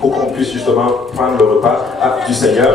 pour qu'on puisse justement prendre le repas du Seigneur.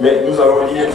Mais nous allons lire...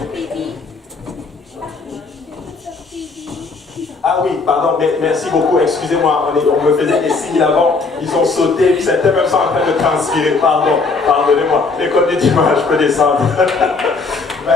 Ah oui, pardon, mais merci beaucoup, excusez-moi, on me faisait des signes avant, ils ont sauté, c'était même ça en train de transpirer, pardonnez-moi, l'école du dimanche peut descendre.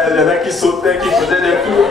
Il y en a qui sautaient, qui faisaient des tours,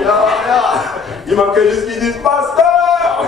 il manquait juste qu'ils disent « Pasteur !»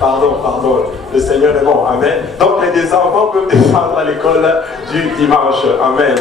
Pardon, le Seigneur est bon, amen. Donc les enfants peuvent descendre à l'école du dimanche, amen.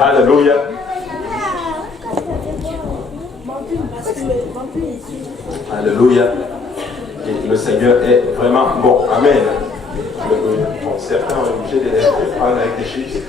Alléluia. Alléluia. Et le Seigneur est vraiment bon. Amen. Bon, certains ont obligé de les prendre avec des chips.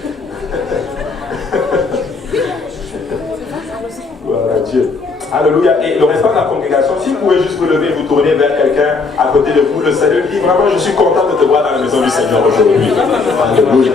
Voilà Dieu. Alléluia. Et le restant de la congrégation, si vous pouvez juste vous lever et vous tourner vers quelqu'un à côté de vous, le Seigneur dit vraiment, je suis content de te voir dans la maison du Seigneur aujourd'hui. Alléluia.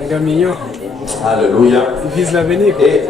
Un gars mignon. Alléluia. Il vise l'avenir. Et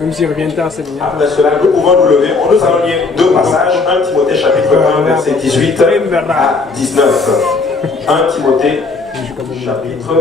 même s'il revient tard, c'est bien. après cela, nous pouvons nous lever. Nous allons lire deux passages. 1 Timothée chapitre 1, verset 18 à 19. 1 Timothée chapitre...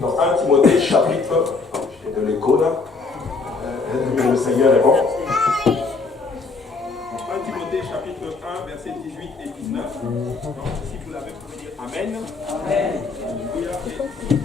Donc 1 Timothée chapitre... J'ai de l'écho là. Le Seigneur est bon. 1 Timothée chapitre 1, verset 18 et 19. Donc si vous l'avez, vous pouvez dire Amen. Amen. Alléluia. Vous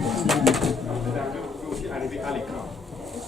pouvez aussi arriver à l'écran.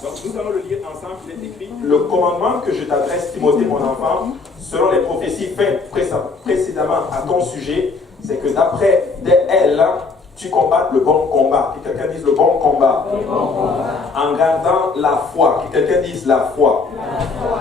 Donc nous allons le lire ensemble. Il est écrit: le commandement que je t'adresse, Timothée, mon enfant, selon les prophéties faites précédemment à ton sujet, c'est que d'après elles, tu combattes le bon combat. Que quelqu'un dise le bon combat. Le bon combat. En gardant la foi. Que quelqu'un dise la foi.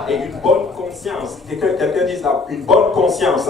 Et une bonne conscience. Que quelqu'un dise une bonne conscience.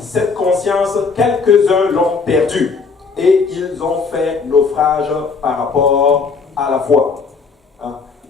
Cette conscience, quelques-uns l'ont perdue. Et ils ont fait naufrage par rapport à la foi.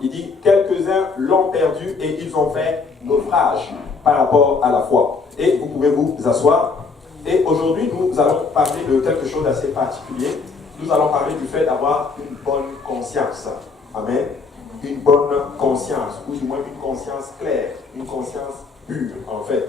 Il dit quelques-uns l'ont perdue et ils ont fait naufrage par rapport à la foi. Et vous pouvez vous asseoir. Et aujourd'hui, nous allons parler de quelque chose d'assez particulier. Nous allons parler du fait d'avoir une bonne conscience. Amen. Une bonne conscience, ou du moins une conscience claire, une conscience pure, en fait.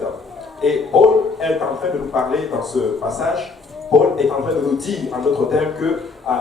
Et Paul est en train de nous parler dans ce passage. Paul est en train de nous dire, en d'autres termes,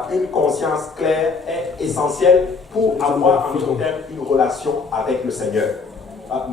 qu'une conscience claire est essentielle pour avoir, en d'autres termes, une relation avec le Seigneur.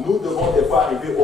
Nous devons des fois arriver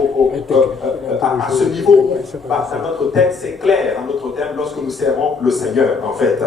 à ce niveau où, dans notre tête, c'est clair, en d'autres termes, lorsque nous servons le Seigneur, en fait.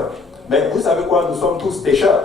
Mais vous savez quoi, nous sommes tous pécheurs.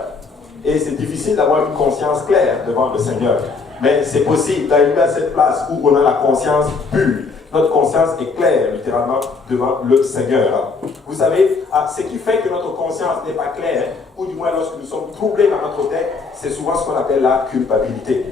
Et c'est difficile d'avoir une conscience claire devant le Seigneur. Mais c'est possible d'arriver à cette place où on a la conscience pure. Notre conscience est claire, littéralement, devant le Seigneur. Vous savez, ce qui fait que notre conscience n'est pas claire, ou du moins lorsque nous sommes troublés dans notre tête, c'est souvent ce qu'on appelle la culpabilité.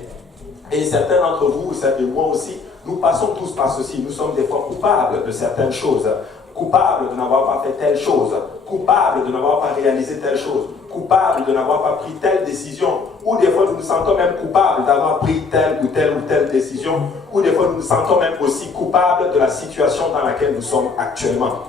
Et certains d'entre vous, et moi aussi, nous passons tous par ceci. Nous sommes des fois coupables de certaines choses. Coupables de n'avoir pas fait telle chose. Coupables de n'avoir pas réalisé telle chose. Coupables de n'avoir pas pris telle décision. Ou des fois, nous nous sentons même coupables d'avoir pris telle ou telle décision. Ou des fois, nous nous sentons même aussi coupables de la situation dans laquelle nous sommes actuellement.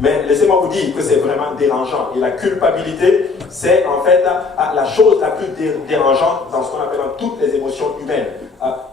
Mais laissez-moi vous dire que c'est vraiment dérangeant. Et la culpabilité, c'est en fait la chose la plus dérangeante dans ce qu'on appelle dans toutes les émotions humaines.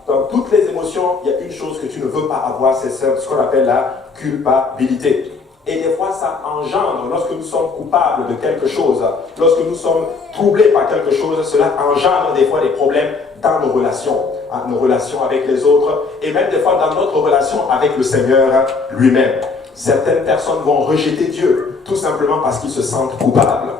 Dans toutes les émotions, il y a une chose que tu ne veux pas avoir, c'est ce qu'on appelle la culpabilité. Et des fois, ça engendre, lorsque nous sommes coupables de quelque chose, lorsque nous sommes troublés par quelque chose, cela engendre des fois des problèmes dans nos relations avec les autres, et même des fois dans notre relation avec le Seigneur lui-même. Certaines personnes vont rejeter Dieu, tout simplement parce qu'ils se sentent coupables.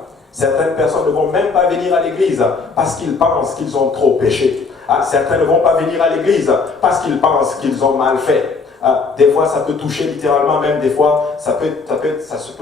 Certaines personnes ne vont même pas venir à l'église parce qu'ils pensent qu'ils ont trop péché. Certains ne vont pas venir à l'église parce qu'ils pensent qu'ils ont mal fait. Des fois, ça peut toucher littéralement, même des fois, ça peut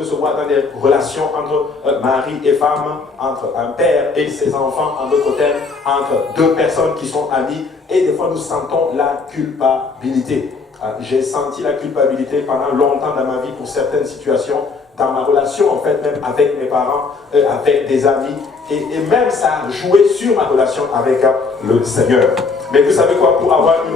se voir dans des relations entre mari et femme, entre un père et ses enfants, en d'autres termes, entre deux personnes qui sont amies, et des fois, nous sentons la culpabilité. J'ai senti la culpabilité pendant longtemps dans ma vie pour certaines situations, dans ma relation, en fait, même avec mes parents, avec des amis, Et même ça a joué sur ma relation avec le Seigneur. Mais vous savez quoi, pour avoir une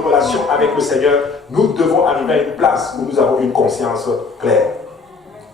relation avec le Seigneur, nous devons arriver à une place où nous avons une conscience claire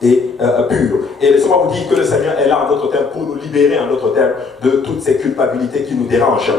et pure. Et laissez-moi vous dire que le Seigneur est là en d'autres termes pour nous libérer en d'autres termes de toutes ces culpabilités qui nous dérangent.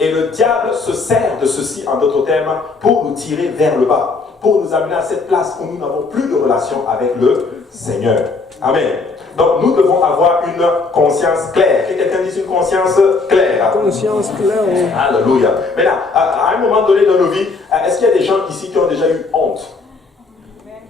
Et le diable se sert de ceci en d'autres termes pour nous tirer vers le bas, pour nous amener à cette place où nous n'avons plus de relation avec le Seigneur. Amen. Donc nous devons avoir une conscience claire. Que quelqu'un dise une conscience claire. Conscience claire. Oui. Alléluia. Maintenant, à un moment donné dans nos vies, est-ce qu'il y a des gens ici qui ont déjà eu honte?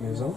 Maison.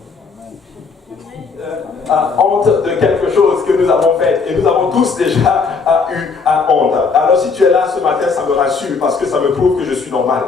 Honte de quelque chose que nous avons fait. Et nous avons tous déjà eu honte. Alors si tu es là ce matin, ça me rassure parce que ça me prouve que je suis normal.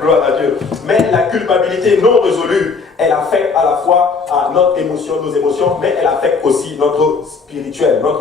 Gloire à Dieu. Mais la culpabilité non résolue, elle affecte à la fois notre émotion, nos émotions, mais elle affecte aussi notre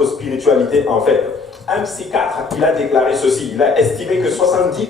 spiritualité en fait. Un psychiatre, il a déclaré ceci, il a estimé que 70%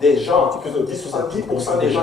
des gens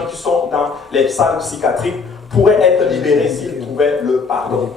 qui sont dans les salles psychiatriques pourraient être libérés s'ils trouvaient le pardon.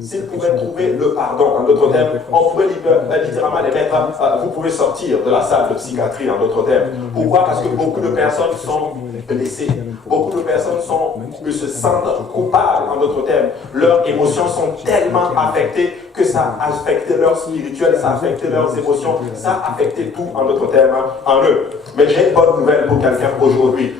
S'ils pouvaient trouver le pardon, en d'autres termes, on pourrait littéralement les mettre, vous pouvez sortir de la salle de psychiatrie, en d'autres termes. Pourquoi? Parce que beaucoup de personnes sont blessées, beaucoup de personnes se sentent coupables, en d'autres termes. Leurs émotions sont tellement affectées que ça a affecté leur spirituel, ça a affecté leurs émotions, ça a affecté tout, en d'autres termes, en eux. Mais j'ai une bonne nouvelle pour quelqu'un aujourd'hui.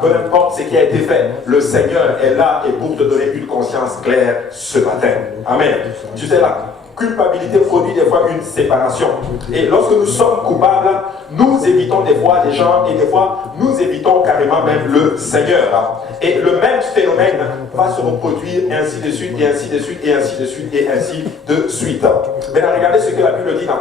Peu importe ce qui a été fait, le Seigneur est là et pour te donner une conscience claire ce matin. Amen. Tu sais, la culpabilité produit des fois une séparation. Et lorsque nous sommes coupables, nous évitons des fois les gens et des fois nous évitons carrément même le Seigneur. Et le même phénomène va se reproduire ainsi de suite et ainsi de suite et ainsi de suite et ainsi de suite. Maintenant, regardez ce que la Bible dit dans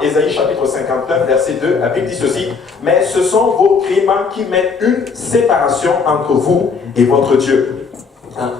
Ésaïe chapitre 59 verset 2. La Bible dit ceci: mais ce sont vos crimes qui mettent une séparation entre vous et votre Dieu.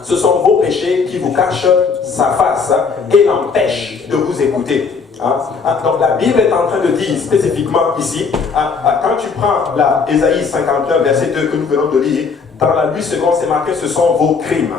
Ce sont vos péchés qui vous cachent sa face et l'empêchent de vous écouter. Donc la Bible est en train de dire spécifiquement ici, quand tu prends la Ésaïe 59 verset 2 que nous venons de lire, dans la 8 secondes c'est marqué ce sont vos crimes.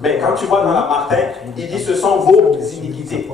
Mais quand tu vois dans la Martin, il dit ce sont vos iniquités.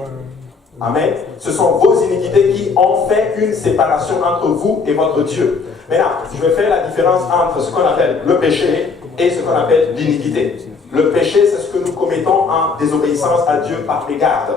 Amen. Ce sont vos iniquités qui ont fait une séparation entre vous et votre Dieu. Maintenant, je vais faire la différence entre ce qu'on appelle le péché et ce qu'on appelle l'iniquité. Le péché, c'est ce que nous commettons en désobéissance à Dieu par mégarde.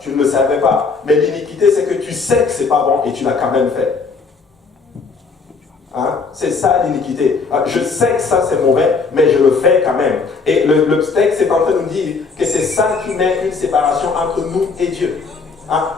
Tu ne le savais pas. Mais l'iniquité, c'est que tu sais que c'est pas bon et tu l'as quand même fait. C'est ça l'iniquité. Je sais que ça c'est mauvais, mais je le fais quand même. Et le texte est en train de nous dire que c'est ça qui met une séparation entre nous et Dieu.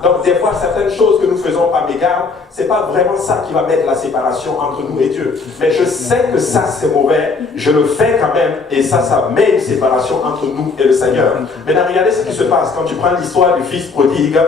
Donc des fois certaines choses que nous faisons par mégarde, c'est pas vraiment ça qui va mettre la séparation entre nous et Dieu. Mais je sais que ça c'est mauvais, je le fais quand même, et ça met une séparation entre nous et le Seigneur. Maintenant regardez ce qui se passe quand tu prends l'histoire du fils prodigue.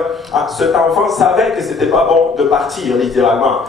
Cet enfant savait que c'était pas bon de partir littéralement.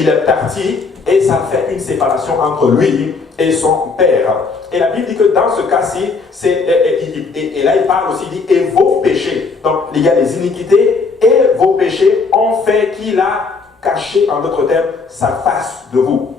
Il est parti et ça fait une séparation entre lui et son père. Et la Bible dit que dans ce cas-ci, et là il parle aussi, il dit, et vos péchés. Donc il y a les iniquités et vos péchés ont fait qu'il a caché, en d'autres termes, sa face de vous.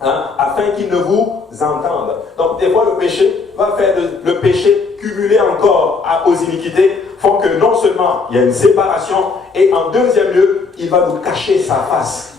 Afin qu'il ne vous entende. Donc des fois le péché va faire le péché cumulé encore aux iniquités, font que non seulement il y a une séparation, et en deuxième lieu, il va nous cacher sa face.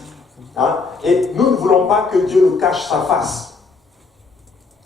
Et nous ne voulons pas que Dieu nous cache sa face.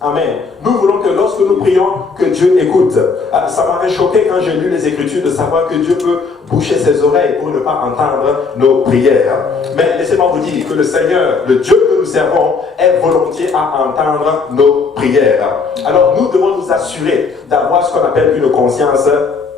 Amen. Nous voulons que lorsque nous prions, que Dieu écoute. Ça m'avait choqué quand j'ai lu les Écritures de savoir que Dieu peut boucher ses oreilles pour ne pas entendre nos prières. Mais laissez-moi vous dire que le Seigneur, le Dieu que nous servons, est volontiers à entendre nos prières. Alors nous devons nous assurer d'avoir ce qu'on appelle une conscience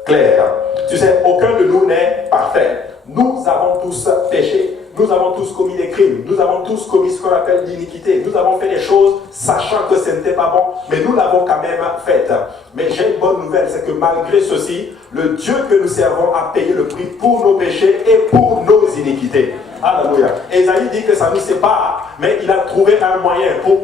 claire. Tu sais, aucun de nous n'est parfait. Nous avons tous péché. Nous avons tous commis des crimes, nous avons tous commis ce qu'on appelle l'iniquité, nous avons fait des choses sachant que ce n'était pas bon, mais nous l'avons quand même fait. Mais j'ai une bonne nouvelle, c'est que malgré ceci, le Dieu que nous servons a payé le prix pour nos péchés et pour nos iniquités. Alléluia. Ésaïe dit que ça nous sépare, mais il a trouvé un moyen pour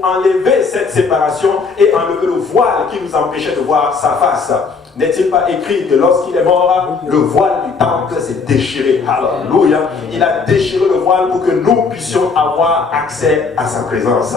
enlever cette séparation et enlever le voile qui nous empêchait de voir sa face. N'est-il pas écrit que lorsqu'il est mort, le voile du temple s'est déchiré? Alléluia. Il a déchiré le voile pour que nous puissions avoir accès à sa présence.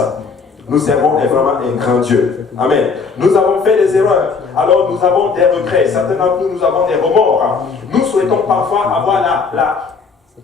nous servons vraiment un grand Dieu. Amen. Nous avons fait des erreurs, alors nous avons des regrets. Certains d'entre nous, nous avons des remords. Nous souhaitons parfois avoir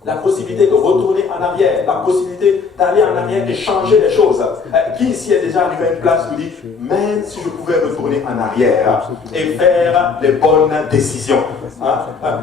la possibilité de retourner en arrière, la possibilité d'aller en arrière et changer les choses. Qui ici est déjà arrivé à une place où dit, même si je pouvais retourner en arrière et faire les bonnes décisions.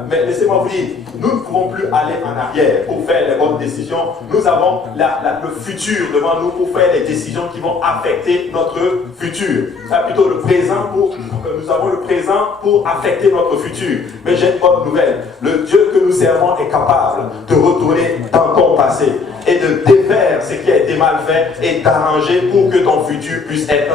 Mais laissez-moi vous dire, nous ne pouvons plus aller en arrière pour faire les bonnes décisions. Nous avons le futur devant nous pour faire les décisions qui vont affecter notre futur. Plutôt le présent nous avons le présent pour affecter notre futur. Mais j'ai une bonne nouvelle. Le Dieu que nous servons est capable de retourner dans ton passé et de défaire ce qui a été mal fait et d'arranger pour que ton futur puisse être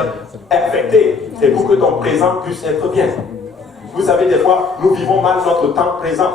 affecté et pour que ton présent puisse être bien. Vous savez, des fois, nous vivons mal notre temps présent.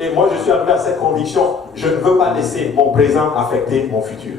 Et moi, je suis arrivé à cette conviction, je ne veux pas laisser mon présent affecter mon futur.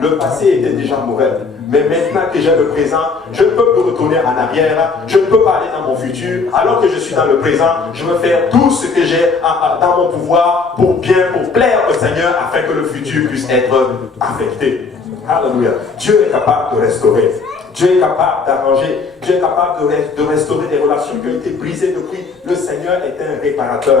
Le passé était déjà mauvais. Mais maintenant que j'ai le présent, je ne peux plus retourner en arrière. Je ne peux pas aller dans mon futur. Alors que je suis dans le présent, je veux faire tout ce que j'ai dans mon pouvoir pour plaire au Seigneur afin que le futur puisse être affecté. Alléluia. Dieu est capable de restaurer. Dieu est capable d'arranger. Dieu est capable de restaurer des relations qui ont été brisées depuis. Le Seigneur est un réparateur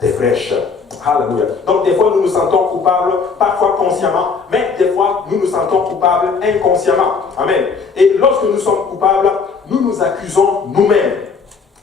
des brèches. Alléluia. Donc des fois nous nous sentons coupables, parfois consciemment, mais des fois nous nous sentons coupables inconsciemment. Amen. Et lorsque nous sommes coupables, nous nous accusons nous-mêmes.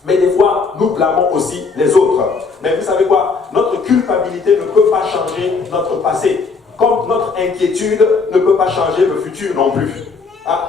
Mais des fois, nous blâmons aussi les autres. Mais vous savez quoi? Notre culpabilité ne peut pas changer notre passé. Comme notre inquiétude ne peut pas changer le futur non plus.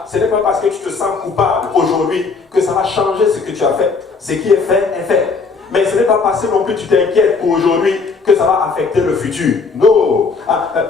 Ce n'est pas parce que tu te sens coupable aujourd'hui que ça va changer ce que tu as fait. Ce qui est fait est fait. Mais ce n'est pas parce que non plus tu t'inquiètes pour aujourd'hui que ça va affecter le futur. Non.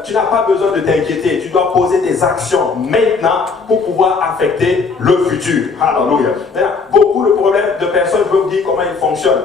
Tu n'as pas besoin de t'inquiéter. Tu dois poser des actions maintenant pour pouvoir affecter le futur. Alléluia. Beaucoup de problèmes de personnes, je veux vous dire comment ils fonctionnent.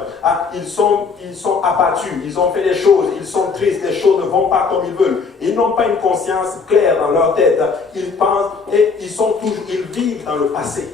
Ils sont abattus, ils ont fait des choses, ils sont tristes, les choses ne vont pas comme ils veulent. Ils n'ont pas une conscience claire dans leur tête. Ils pensent et ils vivent dans le passé.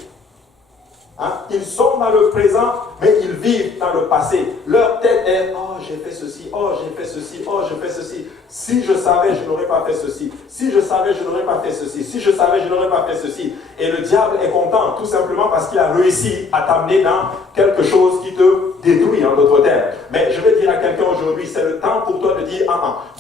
Ils sont dans le présent, mais ils vivent dans le passé. Leur tête est, oh j'ai fait ceci, oh j'ai fait ceci, oh je fais ceci. Si je savais, je n'aurais pas fait ceci. Si je savais, je n'aurais pas fait ceci. Si je savais, je n'aurais pas fait ceci. Et le diable est content, tout simplement parce qu'il a réussi à t'amener dans quelque chose qui te détruit, en d'autres termes. Mais je vais dire à quelqu'un aujourd'hui, c'est le temps pour toi de dire,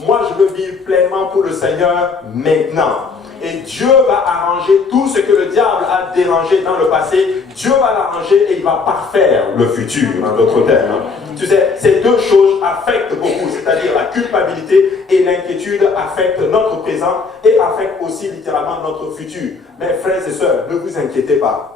moi je veux vivre pleinement pour le Seigneur maintenant. Et Dieu va arranger tout ce que le diable a dérangé dans le passé. Dieu va l'arranger et il va parfaire le futur, en d'autres termes. Tu sais, ces deux choses affectent beaucoup, c'est-à-dire la culpabilité et l'inquiétude affectent notre présent et affectent aussi littéralement notre futur. Mais frères et sœurs, ne vous inquiétez pas.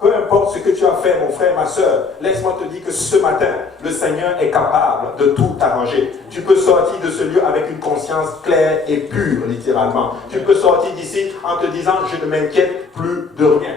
Peu importe ce que tu as fait, mon frère, ma soeur, laisse-moi te dire que ce matin, le Seigneur est capable de tout arranger. Tu peux sortir de ce lieu avec une conscience claire et pure, littéralement. Tu peux sortir d'ici en te disant, je ne m'inquiète plus de rien.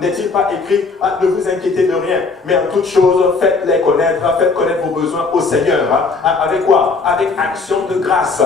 N'est-il pas écrit, ne vous inquiétez de rien, mais en toutes choses, faites-les connaître, faites connaître vos besoins au Seigneur. Avec quoi? Avec action de grâce.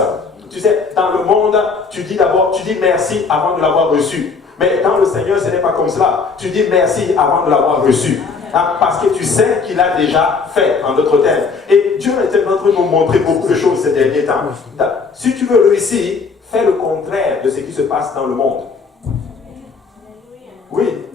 Tu sais, dans le monde, tu dis merci avant de l'avoir reçu. Mais dans le Seigneur, ce n'est pas comme cela. Tu dis merci avant de l'avoir reçu. Parce que tu sais qu'il a déjà fait, en d'autres termes. Et Dieu est en train de nous montrer beaucoup de choses ces derniers temps. Si tu veux réussir, fais le contraire de ce qui se passe dans le monde. Oui.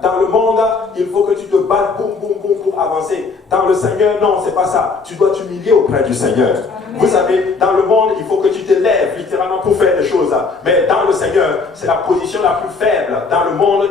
Dans le monde, il faut que tu te battes pour avancer. Dans le Seigneur, non, c'est pas ça. Tu dois t'humilier auprès du Seigneur. Vous savez, dans le monde, il faut que tu te lèves littéralement pour faire des choses. Mais dans le Seigneur, c'est la position la plus faible. Dans le monde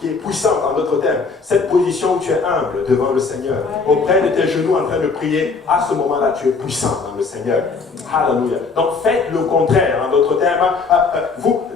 qui est puissante, en d'autres termes. Cette position où tu es humble devant le Seigneur, auprès de tes genoux en train de prier, à ce moment-là, tu es puissant dans le Seigneur. Alléluia. Donc faites le contraire, en d'autres termes.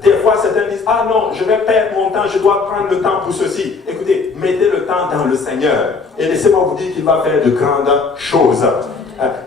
Des fois, certains disent, non, je vais perdre mon temps, je dois prendre le temps pour ceci. Écoutez, mettez le temps dans le Seigneur. Et laissez-moi vous dire qu'il va faire de grandes choses.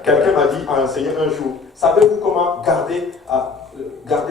Quelqu'un m'a dit à un Seigneur un jour, savez-vous comment garder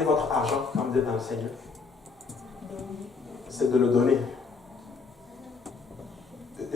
votre argent quand vous êtes dans le Seigneur? C'est de le donner.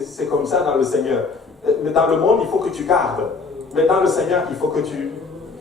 C'est comme ça dans le Seigneur. Mais dans le monde, il faut que tu gardes. Mais dans le Seigneur, il faut que tu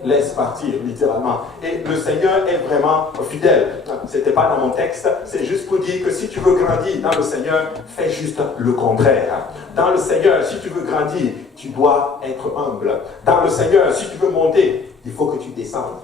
laisses partir, littéralement. Et le Seigneur est vraiment fidèle. Ce n'était pas dans mon texte, c'est juste pour dire que si tu veux grandir dans le Seigneur, fais juste le contraire. Dans le Seigneur, si tu veux grandir, tu dois être humble. Dans le Seigneur, si tu veux monter, il faut que tu descendes.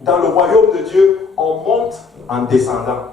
Dans le royaume de Dieu, on monte en descendant.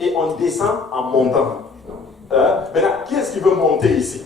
et on descend en montant. Maintenant, qui est-ce qui veut monter ici?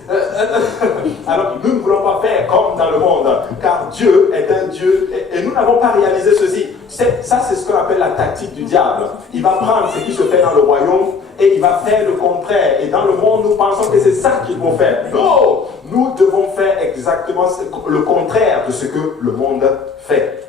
Alors, nous ne voulons pas faire comme dans le monde, car Dieu est un Dieu, et nous n'avons pas réalisé ceci. Ça, c'est ce qu'on appelle la tactique du diable. Il va prendre ce qui se fait dans le royaume, et il va faire le contraire. Et dans le monde, nous pensons que c'est ça qu'il faut faire. Non! Nous devons faire exactement le contraire de ce que le monde fait.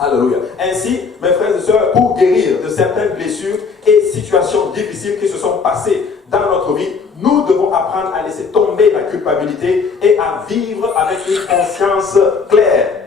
Alléluia. Ainsi, mes frères et sœurs, pour guérir de certaines blessures et situations difficiles qui se sont passées dans notre vie, nous devons apprendre à laisser tomber la culpabilité et à vivre avec une conscience claire.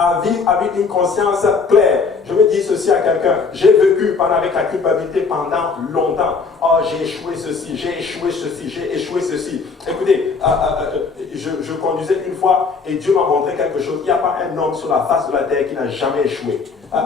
À vivre avec une conscience claire. Je veux dire ceci à quelqu'un. J'ai vécu avec la culpabilité pendant longtemps. Oh, j'ai échoué ceci, j'ai échoué ceci, j'ai échoué ceci. Écoutez, je conduisais une fois et Dieu m'a montré quelque chose. Il n'y a pas un homme sur la face de la terre qui n'a jamais échoué.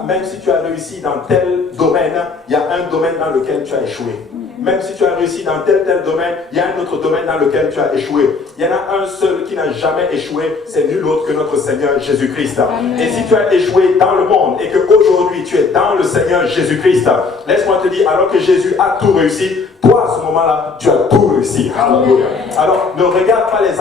Même si tu as réussi dans tel domaine, il y a un domaine dans lequel tu as échoué. Même si tu as réussi dans tel domaine, il y a un autre domaine dans lequel tu as échoué. Il y en a un seul qui n'a jamais échoué, c'est nul autre que notre Seigneur Jésus-Christ. Et si tu as échoué dans le monde et qu'aujourd'hui tu es dans le Seigneur Jésus-Christ, laisse-moi te dire, alors que Jésus a tout réussi, toi à ce moment-là, tu as tout réussi. Alléluia. Alors ne regarde pas les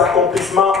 accomplissements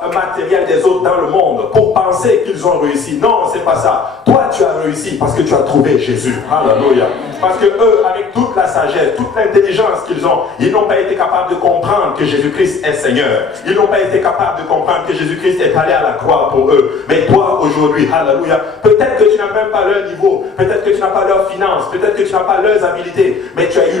matériels des autres dans le monde pour penser qu'ils ont réussi. Non, c'est pas ça. Toi, tu as réussi parce que tu as trouvé Jésus. Alléluia. Parce que eux, avec toute la sagesse, toute l'intelligence qu'ils ont, ils n'ont pas été capables de comprendre que Jésus-Christ est Seigneur. Ils n'ont pas été capables de comprendre que Jésus-Christ est allé à la croix pour eux. Mais toi, aujourd'hui, alléluia, peut-être que tu n'as même pas leur niveau, peut-être que tu n'as pas leurs finances, peut-être que tu n'as pas leurs habilités, mais tu as eu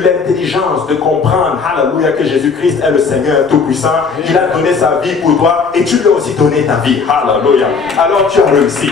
l'intelligence de comprendre, alléluia, que Jésus-Christ est le Seigneur Tout-Puissant. Il a donné sa vie pour toi et tu lui as aussi donné ta vie. Alléluia. Alors tu as réussi.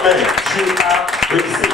Amen. Tu as réussi.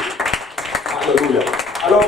Alléluia. Alors,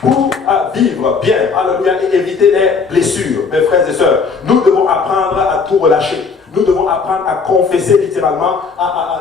pour vivre bien, alléluia, et éviter les blessures, mes frères et sœurs, nous devons apprendre à tout relâcher. Nous devons apprendre à confesser littéralement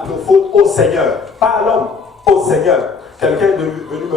nos fautes au Seigneur. Pas à l'homme, au Seigneur. Quelqu'un est venu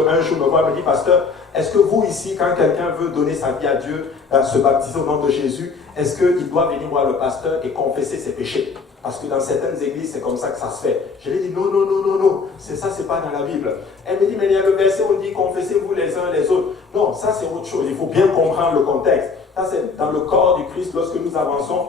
un jour me voir et me dit, pasteur, est-ce que vous ici, quand quelqu'un veut donner sa vie à Dieu, se baptiser au nom de Jésus, est-ce qu'il doit venir voir le pasteur et confesser ses péchés? Parce que dans certaines églises, c'est comme ça que ça se fait. Je lui ai dit, non, c'est ça, c'est pas dans la Bible. Elle me dit, mais il y a le verset où on dit, confessez-vous les uns les autres. Non, ça c'est autre chose, il faut bien comprendre le contexte. Ça c'est dans le corps du Christ, lorsque nous avançons,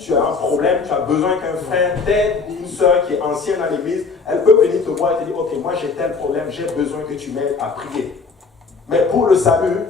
tu as un problème, tu as besoin qu'un frère t'aide, une soeur qui est ancienne dans l'église, elle peut venir te voir et te dire, ok, moi j'ai tel problème, j'ai besoin que tu m'aides à prier. Mais pour le salut,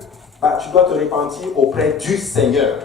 tu dois te repentir auprès du Seigneur.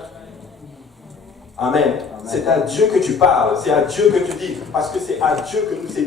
Amen. C'est à Dieu que tu parles, c'est à Dieu que tu dis, parce que c'est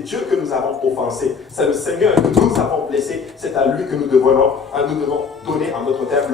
Dieu que nous avons offensé, c'est le Seigneur que nous avons blessé, c'est à lui que nous devons donner en notre terme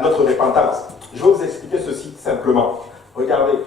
notre repentance. Je vais vous expliquer ceci simplement. Regardez,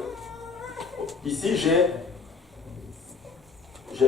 ici j'ai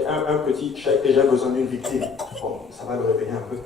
un petit chèque et j'ai besoin d'une victime. Bon, ça va le réveiller un peu.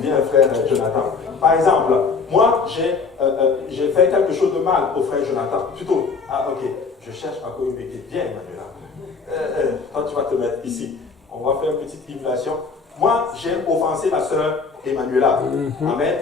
Viens, frère Jonathan. Par exemple, moi, j'ai fait quelque chose de mal au frère Jonathan. Plutôt, ok, je cherche encore une victime. Viens, Emmanuel. Toi, tu vas te mettre ici. On va faire une petite simulation. Moi, j'ai offensé la sœur Emmanuela. Amen.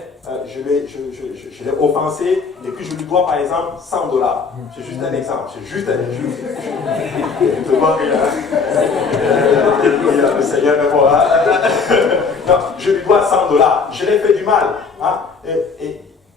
Je l'ai offensé et puis je lui dois par exemple $100. C'est juste un exemple. C'est juste un exemple. Je te vois rien. Le Seigneur est mort. Non, je lui dois $100. Je l'ai fait du mal.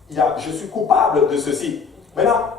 Je suis coupable de ceci. Maintenant,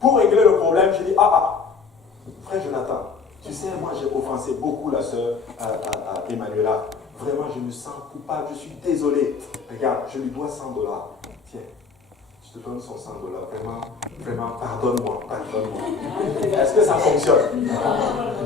pour régler le problème, je dis, frère Jonathan, tu sais, moi j'ai offensé beaucoup la sœur Emmanuela. Vraiment, je me sens coupable, je suis désolé. Regarde, je lui dois $100. Tiens, je te donne son $100. Vraiment, pardonne-moi. Est-ce que ça fonctionne?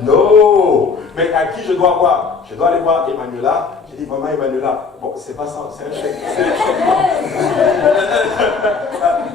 Non. Mais à qui je dois voir? Je dois aller voir Emmanuela. Je dis, maman Emmanuela, bon, c'est pas ça, c'est un chèque.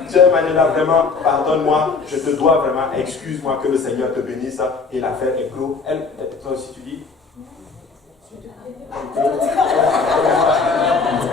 Tiens, Emmanuela, vraiment, pardonne-moi. Je te dois vraiment, excuse-moi, que le Seigneur te bénisse. Et l'affaire est clos. Toi aussi, tu dis.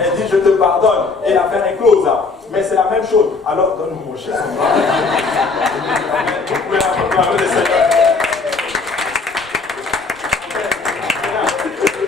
Elle dit je te pardonne et l'affaire est close. Mais c'est la même chose. Alors donne-moi mon chèque.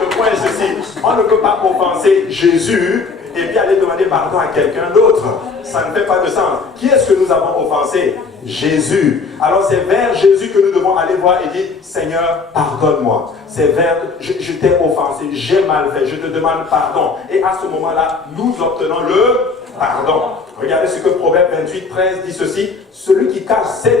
Le point est ceci. On ne peut pas offenser Jésus et puis aller demander pardon à quelqu'un d'autre. Ça ne fait pas de sens. Qui est-ce que nous avons offensé? Jésus. Alors c'est vers Jésus que nous devons aller voir et dire, Seigneur, pardonne-moi. C'est vers, je t'ai offensé, j'ai mal fait, je te demande pardon. Et à ce moment-là, nous obtenons le pardon. Regardez ce que Proverbe 28, 13 dit ceci. Celui qui cache ses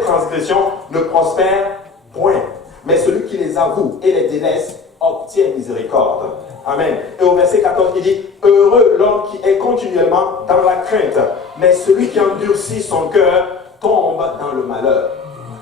transgressions ne prospère point. Mais celui qui les avoue et les délaisse obtient miséricorde. Amen. Et au verset 14, il dit, heureux l'homme qui est continuellement dans la crainte, mais celui qui endurcit son cœur tombe dans le malheur.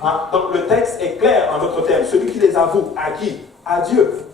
Hein? Donc le texte est clair en d'autres termes. Celui qui les avoue, à qui? À Dieu.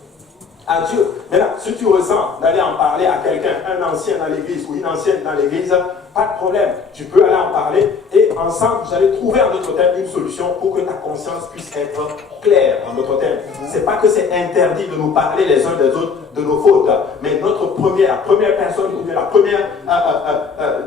À Dieu. Maintenant, si tu ressens d'aller en parler à quelqu'un, un ancien dans l'église ou une ancienne dans l'église, pas de problème. Tu peux aller en parler et ensemble, vous allez trouver en d'autres termes une solution pour que ta conscience puisse être claire en d'autres termes. C'est pas que c'est interdit de nous parler les uns des autres de nos fautes, mais notre première personne ou bien la première,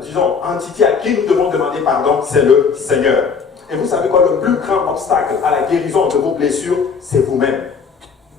disons, entité à qui nous devons demander pardon, c'est le Seigneur. Et vous savez quoi, le plus grand obstacle à la guérison de vos blessures, c'est vous-même.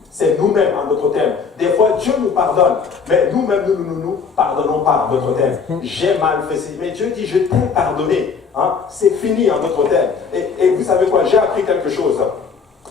C'est nous-mêmes en d'autres termes. Des fois, Dieu nous pardonne, mais nous-mêmes, nous pardonnons pas en d'autres termes. J'ai mal fait, mais Dieu dit, je t'ai pardonné. Hein? C'est fini en d'autres termes. Et vous savez quoi, j'ai appris quelque chose.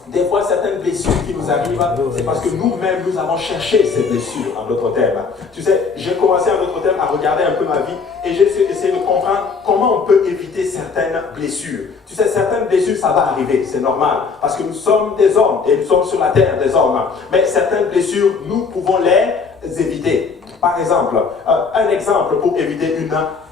Des fois, certaines blessures qui nous arrivent, c'est parce que nous-mêmes, nous avons cherché ces blessures, en d'autres termes. Tu sais, j'ai commencé, en d'autres termes, à regarder un peu ma vie et j'ai essayé de comprendre comment on peut éviter certaines blessures. Tu sais, certaines blessures, ça va arriver, c'est normal, parce que nous sommes des hommes et nous sommes sur la terre des hommes. Mais certaines blessures, nous pouvons les éviter. Par exemple, un exemple pour éviter une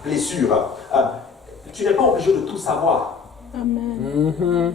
blessure. Tu n'es pas obligé de tout savoir. Amen.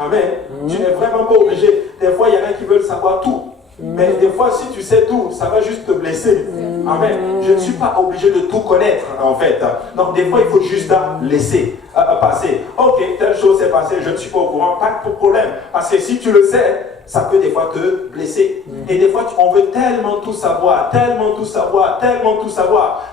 Amen. Tu n'es vraiment pas obligé. Des fois, il y en a qui veulent savoir tout. Mais des fois, si tu sais tout, ça va juste te blesser. Amen. Je ne suis pas obligé de tout connaître, en fait. Donc, des fois, il faut juste laisser passer. Ok, telle chose s'est passée, je ne suis pas au courant, pas de problème. Parce que si tu le sais, ça peut des fois te blesser. Et des fois, on veut tellement tout savoir,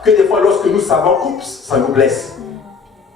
que des fois, lorsque nous savons, oups, ça nous blesse.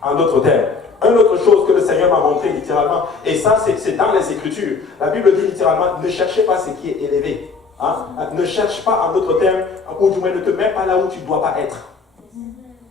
En d'autres termes. Une autre chose que le Seigneur m'a montré littéralement, et ça c'est dans les Écritures. La Bible dit littéralement, ne cherchez pas ce qui est élevé. Hein? Ne cherche pas en d'autres termes, ou du moins ne te mets pas là où tu ne dois pas être.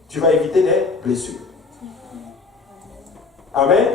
Tu vas éviter des blessures. Amen.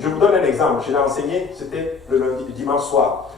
Je vous donne un exemple. Je l'ai enseigné, c'était le dimanche soir.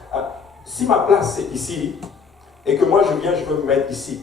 Si ma place c'est ici, et que moi je viens, je veux me mettre ici.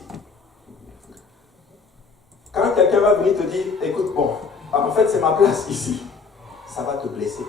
Quand quelqu'un va venir te dire, écoute, bon, en fait, c'est ma place ici. Ça va te blesser.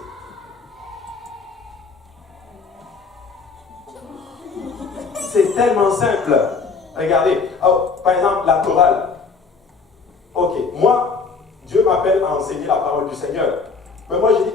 C'est tellement simple. Regardez, par exemple, la chorale. Ok, moi, Dieu m'appelle à enseigner la parole du Seigneur. Mais moi, je dis,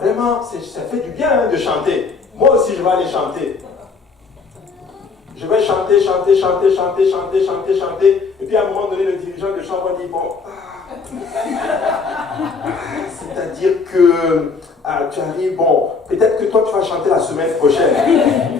vraiment, ça fait du bien de chanter. Moi aussi, je vais aller chanter. Je vais chanter. Et puis, à un moment donné, le dirigeant de chant va dire, bon... C'est-à-dire que tu arrives, bon, peut-être que toi tu vas chanter la semaine prochaine,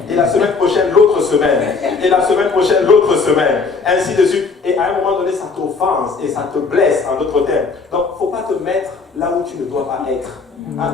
et la semaine prochaine l'autre semaine, et la semaine prochaine l'autre semaine, ainsi de suite. Et à un moment donné, ça t'offense et ça te blesse en d'autres termes. Donc, il ne faut pas te mettre là où tu ne dois pas être.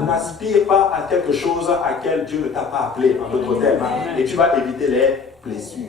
N'aspire pas à quelque chose à laquelle Dieu ne t'a pas appelé en d'autres termes. Et tu vas éviter les blessures.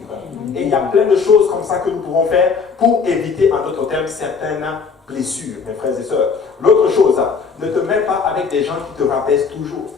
Et il y a plein de choses comme ça que nous pouvons faire pour éviter en d'autres termes certaines blessures, mes frères et sœurs. L'autre chose, ne te mets pas avec des gens qui te rabaissent toujours.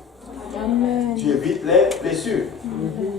Amen. Tu évites les blessures.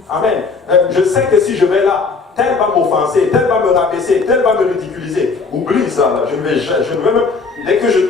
Amen. Je sais que si je vais là, tel va m'offenser, tel va me rabaisser, tel va me ridiculiser. Oublie ça, là. Je ne vais même... Dès que je...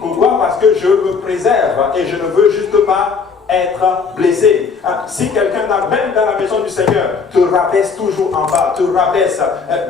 Pourquoi? Parce que je me préserve et je ne veux juste pas être blessé. Si quelqu'un, même dans la maison du Seigneur, te rabaisse toujours en bas, te rabaisse,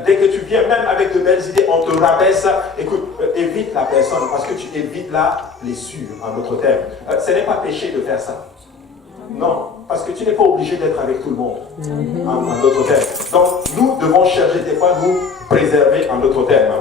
dès que tu viens, même avec de belles idées, on te rabaisse, écoute, évite la personne, parce que tu évites la blessure, en d'autres termes. Ce n'est pas péché de faire ça. Non, parce que tu n'es pas obligé d'être avec tout le monde, en d'autres termes. Donc, nous devons chercher des fois nous préserver, en d'autres termes.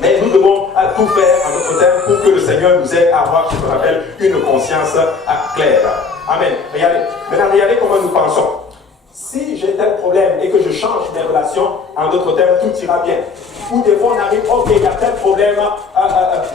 Mais nous devons tout faire en notre terme pour que le Seigneur nous aide à avoir, je me rappelle, une conscience claire. Amen. Regardez. Maintenant, regardez comment nous pensons. Si j'ai tel problème et que je change mes relations, en d'autres termes, tout ira bien. Ou des fois, on arrive, ok, il y a tel problème,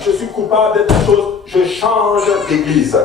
je suis coupable de telle chose, je change d'église.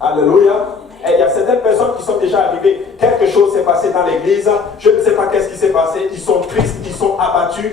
Alléluia. Et il y a certaines personnes qui sont déjà arrivées, quelque chose s'est passé dans l'église, je ne sais pas qu'est-ce qui s'est passé, ils sont tristes, ils sont abattus,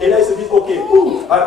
et là ils se disent, ok,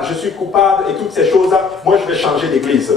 je suis coupable et toutes ces choses-là, moi je vais changer d'église.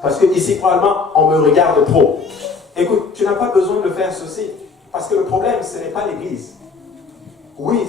Parce que ici, probablement, on me regarde trop. Écoute, tu n'as pas besoin de faire ceci, parce que le problème, ce n'est pas l'église. Oui,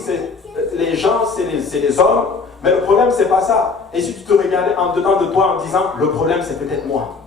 les gens, c'est les hommes, mais le problème, c'est pas ça. Et si tu te regardais en dedans de toi en disant, le problème, c'est peut-être moi.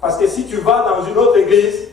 Parce que si tu vas dans une autre église,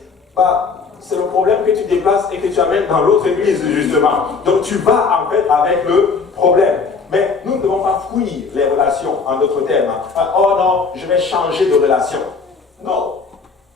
c'est le problème que tu déplaces et que tu amènes dans l'autre église, justement. Donc tu vas en fait avec le problème. Mais nous ne devons pas fuir les relations, en d'autres termes. Oh non, je vais changer de relation. Non.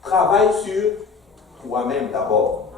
Travaille sur toi-même d'abord.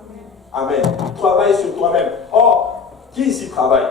Amen. Travaille sur toi-même. Oh, qui ici travaille?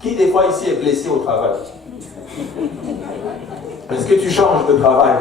Qui des fois ici est blessé au travail? Est-ce que tu changes de travail?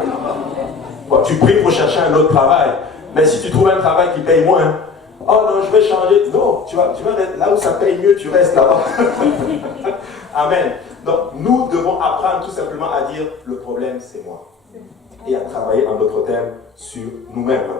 Bon, tu pries pour chercher un autre travail. Mais si tu trouves un travail qui paye moins, oh non, je vais changer. Non, tu vas là où ça paye mieux, tu restes là-bas. Amen. Donc, nous devons apprendre tout simplement à dire, le problème, c'est moi. Et à travailler, en d'autres termes, sur nous-mêmes.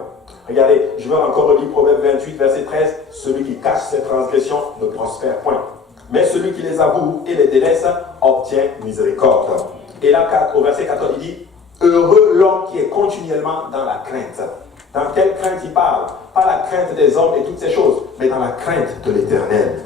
Regardez, je vais encore relire Proverbe 28, verset 13. Celui qui cache ses transgressions ne prospère point. Mais celui qui les avoue et les délaisse obtient miséricorde. Et là, au verset 14, il dit, heureux l'homme qui est continuellement dans la crainte. Dans quelle crainte il parle? Pas la crainte des hommes et toutes ces choses, mais dans la crainte de l'Éternel.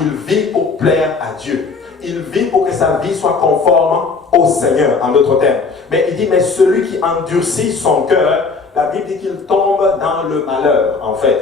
Il vit pour plaire à Dieu. Il vit pour que sa vie soit conforme au Seigneur, en d'autres termes. Mais il dit, mais celui qui endurcit son cœur, la Bible dit qu'il tombe dans le malheur, en fait.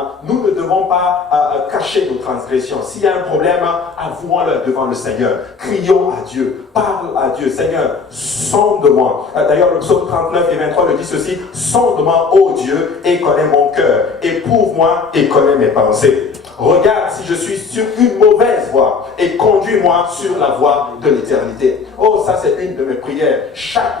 Nous ne devons pas cacher nos transgressions. S'il y a un problème, avouons-le devant le Seigneur. Crions à Dieu. Parle à Dieu. Seigneur, sonde-moi. D'ailleurs, le psaume 39 et 23 le dit ceci. Sonde-moi, ô Dieu, et connais mon cœur. Éprouve-moi et connais mes pensées. Regarde si je suis sur une mauvaise voie et conduis-moi sur la voie de l'éternité. Oh, ça c'est une de mes prières. Chaque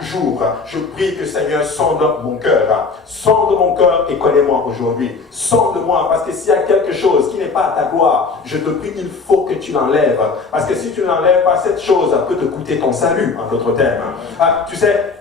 jour, je prie que Seigneur sonde mon cœur. Sonde mon cœur et connais-moi aujourd'hui. Sonde-moi, parce que s'il y a quelque chose qui n'est pas à ta gloire, je te prie, il faut que tu l'enlèves. Parce que si tu ne l'enlèves pas, cette chose peut te coûter ton salut, en d'autres termes. Tu sais,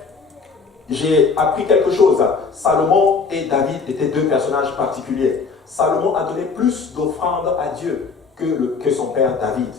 j'ai appris quelque chose. Salomon et David étaient deux personnages particuliers. Salomon a donné plus d'offrandes à Dieu que son père David.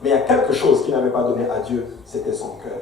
Mais il y a quelque chose qu'il n'avait pas donné à Dieu, c'était son cœur.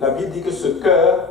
La Bible dit que ce cœur,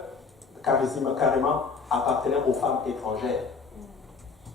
carrément, appartenait aux femmes étrangères.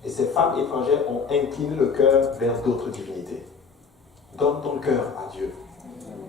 Et ces femmes étrangères ont incliné le cœur vers d'autres divinités. Donne ton cœur à Dieu.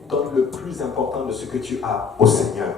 Donne le plus important de ce que tu as au Seigneur.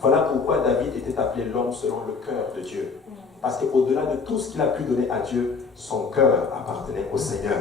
Voilà pourquoi David était appelé l'homme selon le cœur de Dieu. Parce qu'au-delà de tout ce qu'il a pu donner à Dieu, son cœur appartenait au Seigneur.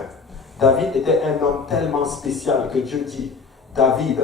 David était un homme tellement spécial que Dieu dit, David,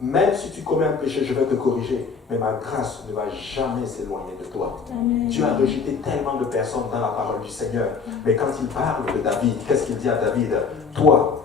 même si tu commets un péché, je vais te corriger, mais ma grâce ne va jamais s'éloigner de toi. Amen. Dieu a rejeté tellement de personnes dans la parole du Seigneur. Mais quand il parle de David, qu'est-ce qu'il dit à David? Toi,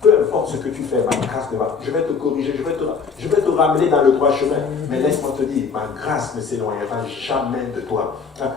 peu importe ce que tu fais, ma grâce ne va. Je vais te corriger, je vais te ramener dans le droit chemin. Mais laisse-moi te dire, ma grâce ne s'éloignera jamais de toi.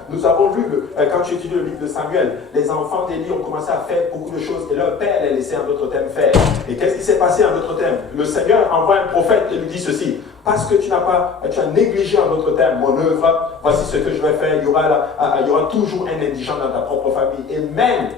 Nous avons vu, quand tu étudies le livre de Samuel, les enfants d'Élie ont commencé à faire beaucoup de choses et leur père les laissait en d'autres termes faire. Et qu'est-ce qui s'est passé en d'autres termes? Le Seigneur envoie un prophète et lui dit ceci. Parce que tu as négligé en d'autres termes mon œuvre, voici ce que je vais faire. Il y aura toujours un indigent dans ta propre famille. Et même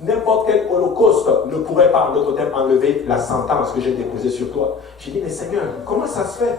n'importe quel holocauste ne pourrait pas, en d'autres termes, enlever la sentence que j'ai déposée sur toi. J'ai dit, mais Seigneur, comment ça se fait?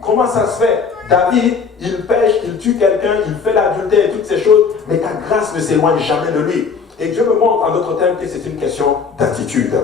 Comment ça se fait? David, il pêche, il tue quelqu'un, il fait l'adultère et toutes ces choses, mais ta grâce ne s'éloigne jamais de lui. Et Dieu me montre, en d'autres termes, que c'est une question d'attitude.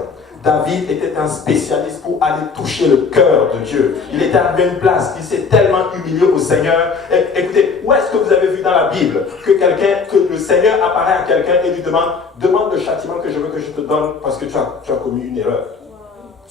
David était un spécialiste pour aller toucher le cœur de Dieu. Il était arrivé à une place, il s'est tellement humilié au Seigneur. Et, écoutez, où est-ce que vous avez vu dans la Bible que le Seigneur apparaît à quelqu'un et lui demande le châtiment que je veux que je te donne parce que tu as commis une erreur.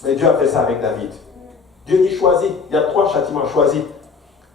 Mais Dieu a fait ça avec David. Dieu dit choisis, il y a 3 châtiments, choisis.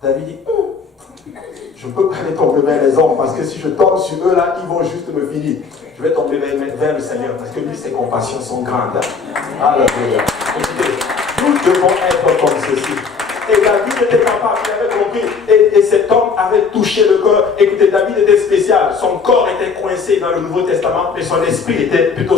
David dit, je ne peux pas les tomber vers les hommes parce que si je tombe sur eux là, ils vont juste me finir. Je vais tomber vers le Seigneur parce que lui, ses compassions sont grandes. Alléluia. Écoutez, nous devons être comme ceci. Et David était capable, il avait compris. Et cet homme avait touché le corps. Écoutez, David était spécial. Son corps était coincé dans le Nouveau Testament, mais son esprit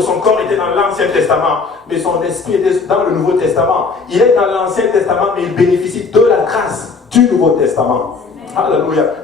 son corps était dans l'Ancien Testament, mais son esprit était dans le Nouveau Testament. Il est dans l'Ancien Testament, mais il bénéficie de la grâce du Nouveau Testament. Alléluia.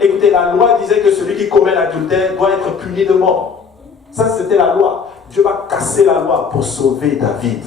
Écoutez, la loi disait que celui qui commet l'adultère doit être puni de mort. Ça, c'était la loi. Dieu va casser la loi pour sauver David.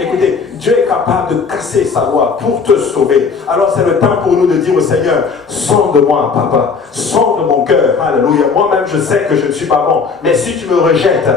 Écoutez, Dieu est capable de casser sa loi pour te sauver. Alors c'est le temps pour nous de dire au Seigneur, sonde-moi, papa, sonde mon cœur. Alléluia. Moi-même, je sais que je ne suis pas bon. Mais si tu me rejettes,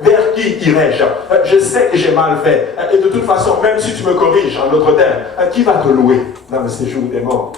vers qui irai-je? Je sais que j'ai mal fait. Et de toute façon, même si tu me corriges en d'autres termes, qui va te louer dans le séjour des morts?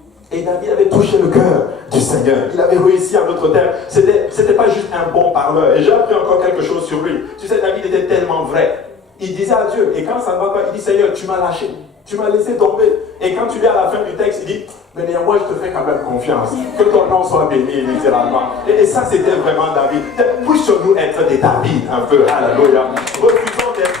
Et David avait touché le cœur du Seigneur. Il avait réussi en d'autres termes. C'était pas juste un bon parleur. Et j'ai appris encore quelque chose sur lui. Tu sais, David était tellement vrai. Il disait à Dieu, et quand ça ne va pas, il dit, Seigneur, tu m'as lâché. Tu m'as laissé tomber. Et quand tu lis à la fin du texte, il dit, mais néanmoins, je te fais quand même confiance. Que ton nom soit béni, littéralement. Et ça, c'était vraiment David. Puissions-nous être des David, un peu. Alléluia. Refusons d'être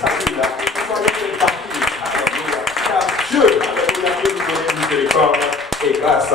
Saül. Soyons des David. Alléluia. Car Dieu, alléluia, peut nous donner miséricorde et grâce.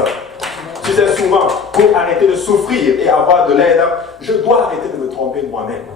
Tu sais, souvent, pour arrêter de souffrir et avoir de l'aide, je dois arrêter de me tromper moi-même.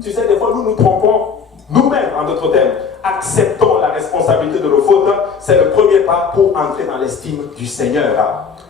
Tu sais, des fois, nous nous trompons nous-mêmes, en d'autres termes. Acceptons la responsabilité de nos fautes. C'est le premier pas pour entrer dans l'estime du Seigneur.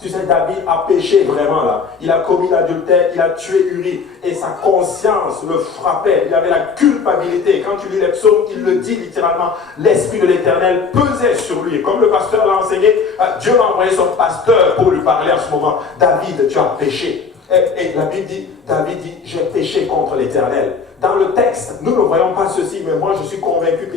Tu sais, David a péché vraiment là. Il a commis l'adultère, il a tué Uri. Et sa conscience le frappait. Il avait la culpabilité. Quand tu lis les psaumes, il le dit littéralement. L'Esprit de l'Éternel pesait sur lui. Et comme le pasteur l'a enseigné, Dieu a envoyé son pasteur pour lui parler en ce moment. David, tu as péché. Et la Bible dit, David dit, j'ai péché contre l'Éternel. Dans le texte, nous ne voyons pas ceci, mais moi je suis convaincu que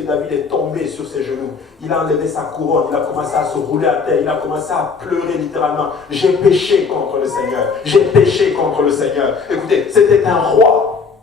David est tombé sur ses genoux. Il a enlevé sa couronne, il a commencé à se rouler à terre, il a commencé à pleurer littéralement. J'ai péché contre le Seigneur, j'ai péché contre le Seigneur. Écoutez, c'était un roi,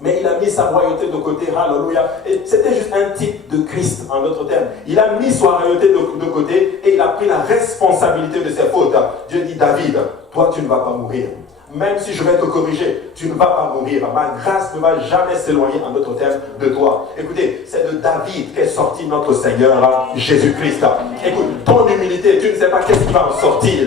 mais il a mis sa royauté de côté, alléluia. Et c'était juste un type de Christ, en d'autres termes. Il a mis sa royauté de côté et il a pris la responsabilité de ses fautes. Dieu dit, David, toi tu ne vas pas mourir. Même si je vais te corriger, tu ne vas pas mourir. Ma grâce ne va jamais s'éloigner, en d'autres termes, de toi. Écoutez, c'est de David qu'est sorti notre Seigneur Jésus-Christ. Écoute, ton humilité, tu ne sais pas qu'est-ce qui va en sortir,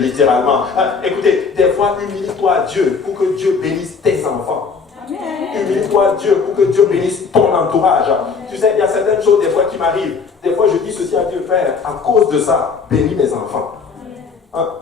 littéralement. Écoutez, des fois, humilie-toi à Dieu pour que Dieu bénisse tes enfants. Humilie-toi à Dieu pour que Dieu bénisse ton entourage. Tu sais, il y a certaines choses, des fois, qui m'arrivent. Des fois, je dis ceci à Dieu, Père, à cause de ça, bénis mes enfants.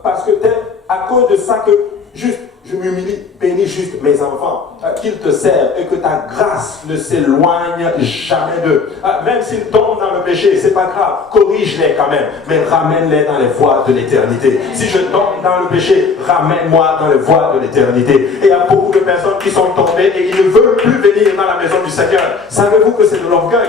Parce que c'est à cause de ça que, juste, je m'humilie, bénis juste mes enfants, qu'ils te servent et que ta grâce ne s'éloigne jamais d'eux. Même s'ils tombent dans le péché, c'est pas grave, corrige-les quand même, mais ramène-les dans les voies de l'éternité. Si je tombe dans le péché, ramène-moi dans les voies de l'éternité. Et il y a beaucoup de personnes qui sont tombées et ils ne veulent plus venir dans la maison du Seigneur. Savez-vous que c'est de l'orgueil?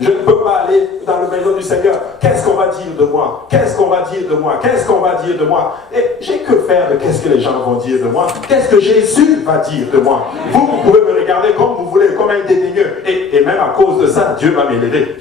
Je ne peux pas aller dans la maison du Seigneur. Qu'est-ce qu'on va dire de moi? Qu'est-ce qu'on va dire de moi? Qu'est-ce qu'on va dire de moi? Et j'ai que faire de qu'est-ce que les gens vont dire de moi? Qu'est-ce que Jésus va dire de moi? Vous pouvez me regarder comme vous voulez, comme un dédaigneux. Et même à cause de ça, Dieu va m'élever.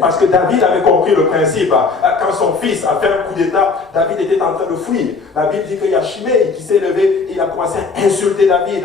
Parce que David avait compris le principe. Quand son fils a fait un coup d'état, David était en train de fuir. La Bible dit qu'il y a Shimei qui s'est levé et il a commencé à insulter David.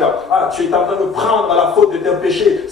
Tu es en train de prendre la faute de tes péchés.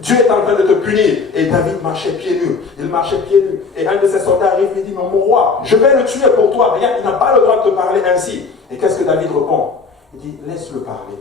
Dieu est en train de te punir. Et David marchait pieds nus. Il marchait pieds nus. Et un de ses soldats arrive et dit, mon roi, je vais le tuer pour toi. Regarde, il n'a pas le droit de te parler ainsi. Et qu'est-ce que David répond? Il dit, laisse-le parler.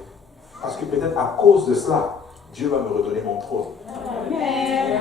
Parce que peut-être à cause de cela, Dieu va me redonner mon trône. Amen.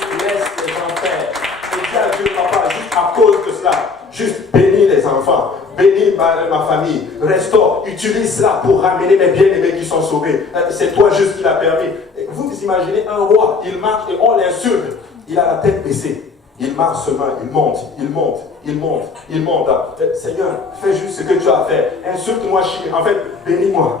Laisse les gens faire. Et dis à Dieu, papa, juste à cause de cela, juste bénis les enfants, bénis ma famille, restaure, utilise cela pour ramener mes bien-aimés qui sont sauvés. C'est toi juste qui l'a permis. Vous imaginez un roi, il marche et on l'insulte, il a la tête baissée. Il marche seulement, il monte, il monte, il monte, il monte. Seigneur, fais juste ce que tu as fait. Insulte-moi, en fait, bénis-moi.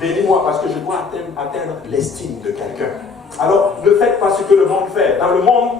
Bénis-moi parce que je dois atteindre l'estime de quelqu'un. Alors, ne faites pas ce que le monde fait. Dans le monde,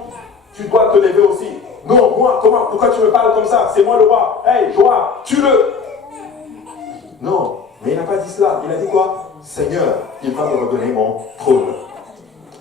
tu dois te lever aussi. Non, moi, comment? Pourquoi tu me parles comme ça? C'est moi le roi. Hey, Joab, tue-le. Non, mais il n'a pas dit cela. Il a dit quoi? Seigneur, il va me redonner mon trône.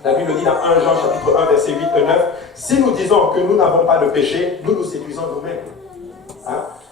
La Bible dit dans 1 Jean chapitre 1, verset 8 et 9, si nous disons que nous n'avons pas de péché, nous nous séduisons nous-mêmes.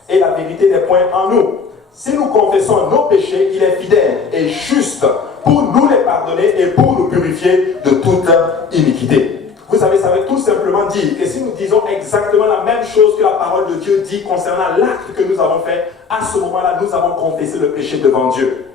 Et la vérité n'est point en nous. Si nous confessons nos péchés, il est fidèle et juste pour nous les pardonner et pour nous purifier de toute iniquité. Vous savez, ça veut tout simplement dire que si nous disons exactement la même chose que la parole de Dieu dit concernant l'acte que nous avons fait, à ce moment-là, nous avons confessé le péché devant Dieu.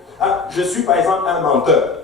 Je suis par exemple un menteur.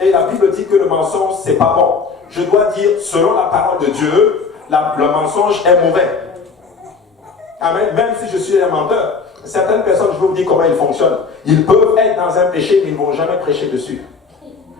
Et la Bible dit que le mensonge, c'est pas bon. Je dois dire, selon la parole de Dieu, le mensonge est mauvais. Amen. Même si je suis un menteur. Certaines personnes, je vais vous dire comment ils fonctionnent. Ils peuvent être dans un péché, mais ils ne vont jamais prêcher dessus.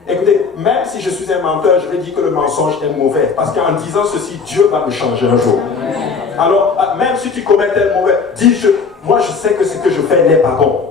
Écoutez, même si je suis un menteur, je vais dire que le mensonge est mauvais. Parce qu'en disant ceci, Dieu va me changer un jour. Alors, même si tu commets tel mauvais, dis, moi je sais que ce que je fais n'est pas bon.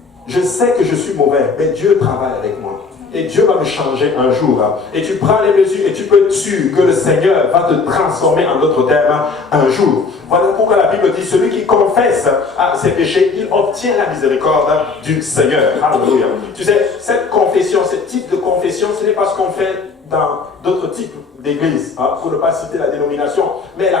Je sais que je suis mauvais, mais Dieu travaille avec moi. Et Dieu va me changer un jour. Et tu prends les mesures et tu peux être sûr que le Seigneur va te transformer en d'autres termes un jour. Voilà pourquoi la Bible dit, celui qui confesse ses péchés, il obtient la miséricorde du Seigneur. Alléluia. Tu sais, cette confession, ce type de confession, ce n'est pas ce qu'on fait dans d'autres types d'églises, pour ne pas citer la dénomination. Mais la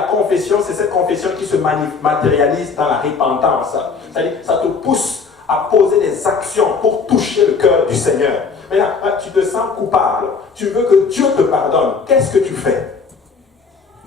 confession, c'est cette confession qui se matérialise dans la repentance. C'est-à-dire, ça te pousse à poser des actions pour toucher le cœur du Seigneur. Maintenant, tu te sens coupable, tu veux que Dieu te pardonne. Qu'est-ce que tu fais?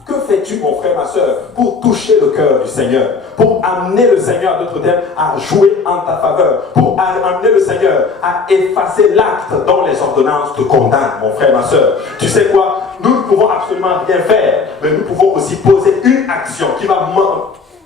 Que fais-tu, mon frère, ma soeur, pour toucher le cœur du Seigneur, pour amener le Seigneur, d'autres termes, à jouer en ta faveur, pour amener le Seigneur à effacer l'acte dont les ordonnances te condamnent, mon frère, ma soeur? Tu sais quoi? Nous ne pouvons absolument rien faire, mais nous pouvons aussi poser une action qui va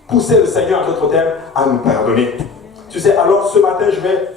pousser le Seigneur, d'autres termes, à nous pardonner. Tu sais, alors ce matin, je vais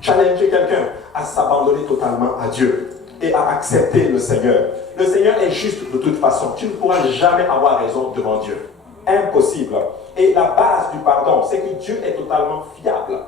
challenger quelqu'un à s'abandonner totalement à Dieu et à accepter le Seigneur. Le Seigneur est juste de toute façon. Tu ne pourras jamais avoir raison devant Dieu. Impossible. Et la base du pardon, c'est que Dieu est totalement fiable.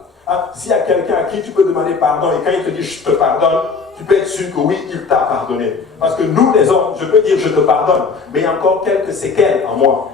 S'il y a quelqu'un à qui tu peux demander pardon et quand il te dit je te pardonne, tu peux être sûr que oui, il t'a pardonné. Parce que nous, les hommes, je peux dire je te pardonne, mais il y a encore quelques séquelles en moi.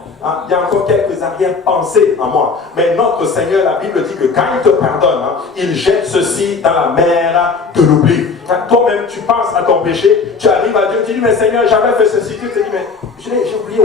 Il y a encore quelques arrière-pensées en moi. Mais notre Seigneur, la Bible dit que quand il te pardonne, il jette ceci dans la mer de l'oubli. Toi-même, tu penses à ton péché, tu arrives à Dieu, tu dis, mais Seigneur, j'avais fait ceci. Tu te dis, mais j'ai oublié.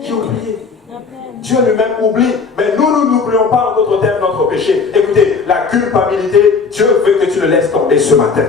J'ai oublié. Dieu lui-même oublie, mais nous n'oublions pas en d'autres termes notre péché. Écoutez, la culpabilité, Dieu veut que tu le laisses tomber ce matin.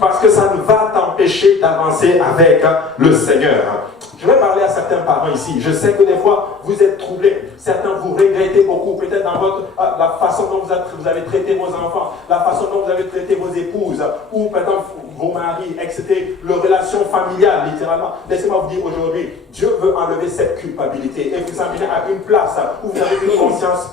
Parce que ça ne va t'empêcher d'avancer avec le Seigneur. Je vais parler à certains parents ici. Je sais que des fois, vous êtes troublés. Certains vous regrettez beaucoup, peut-être dans la façon dont vous avez traité vos enfants, la façon dont vous avez traité vos épouses, ou peut-être vos maris, etc. Leurs relations familiales, littéralement. Laissez-moi vous dire aujourd'hui, Dieu veut enlever cette culpabilité et vous amener à une place où vous avez une conscience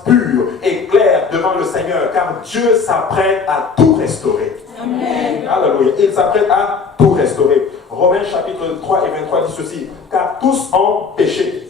pure et claire devant le Seigneur, car Dieu s'apprête à tout restaurer. Amen. Alléluia. Il s'apprête à tout restaurer. Romains chapitre 3 et 23 dit ceci, car tous ont péché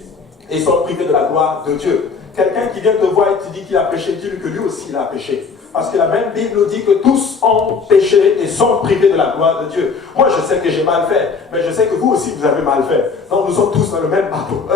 et sont privés de la gloire de Dieu. Quelqu'un qui vient te voir et te dit qu'il a péché, dis-lui que lui aussi il a péché. Parce que la même Bible nous dit que tous ont péché et sont privés de la gloire de Dieu. Moi je sais que j'ai mal fait, mais je sais que vous aussi vous avez mal fait. Donc nous sommes tous dans le même bateau.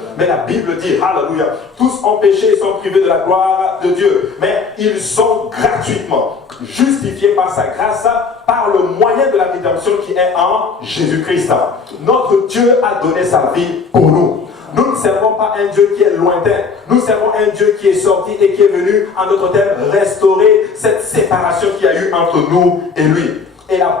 Mais la Bible dit, alléluia, tous ont péché et sont privés de la gloire de Dieu. Mais ils sont gratuitement justifiés par sa grâce, par le moyen de la rédemption qui est en Jésus-Christ. Notre Dieu a donné sa vie pour nous. Nous ne servons pas un Dieu qui est lointain. Nous servons un Dieu qui est sorti et qui est venu, en d'autres termes, restaurer cette séparation qu'il y a eu entre nous et lui. Et la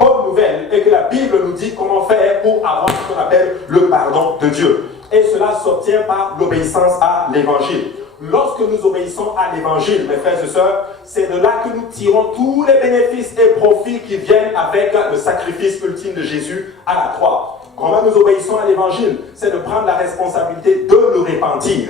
bonne nouvelle est que la Bible nous dit comment faire pour avoir ce qu'on appelle le pardon de Dieu. Et cela s'obtient par l'obéissance à l'évangile. Lorsque nous obéissons à l'évangile, mes frères et sœurs, c'est de là que nous tirons tous les bénéfices et profits qui viennent avec le sacrifice ultime de Jésus à la croix. Comment nous obéissons à l'évangile? C'est de prendre la responsabilité de nous repentir.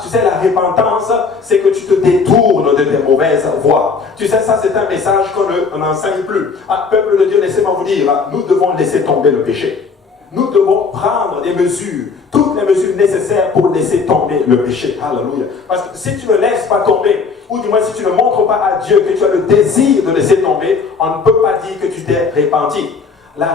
Tu sais, la repentance, c'est que tu te détournes de tes mauvaises voies. Tu sais, ça c'est un message qu'on n'enseigne plus. Peuple de Dieu, laissez-moi vous dire, nous devons laisser tomber le péché. Nous devons prendre des mesures, toutes les mesures nécessaires pour laisser tomber le péché. Alléluia. Parce que si tu ne laisses pas tomber, ou du moins si tu ne montres pas à Dieu que tu as le désir de laisser tomber, on ne peut pas dire que tu t'es repenti. La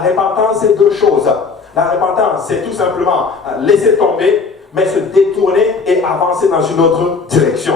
repentance, c'est deux choses. La repentance, c'est tout simplement laisser tomber, mais se détourner et avancer dans une autre direction.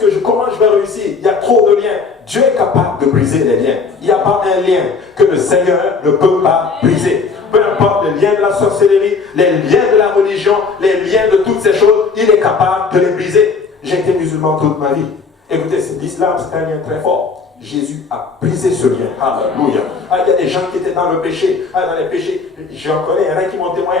Comment je vais réussir? Il y a trop de liens. Dieu est capable de briser les liens. Il n'y a pas un lien que le Seigneur ne peut pas briser. Peu importe les liens de la sorcellerie, les liens de la religion, les liens de toutes ces choses, il est capable de les briser. J'ai été musulman toute ma vie. Écoutez, l'islam, c'est un lien très fort. Jésus a brisé ce lien. Alléluia. Il y a des gens qui étaient dans le péché. Dans les péchés, j'en connais, il y en a qui m'ont témoigné.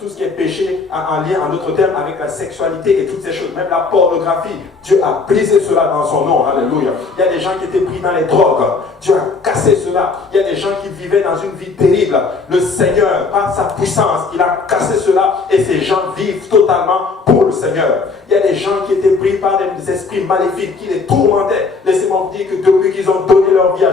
Tout ce qui est péché en lien, en d'autres termes, avec la sexualité et toutes ces choses, même la pornographie. Dieu a brisé cela dans son nom. Alléluia. Il y a des gens qui étaient pris dans les drogues. Dieu a cassé cela. Il y a des gens qui vivaient dans une vie terrible. Le Seigneur, par sa puissance, il a cassé cela et ces gens vivent totalement pour le Seigneur. Il y a des gens qui étaient pris par des esprits maléfiques qui les tourmentaient. Laissez-moi vous dire que depuis qu'ils ont ont donné leur vie à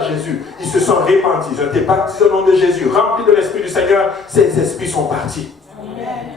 Jésus, ils se sont répandus, ils ont été baptisés au nom de Jésus, remplis de l'Esprit du Seigneur, ces esprits sont partis.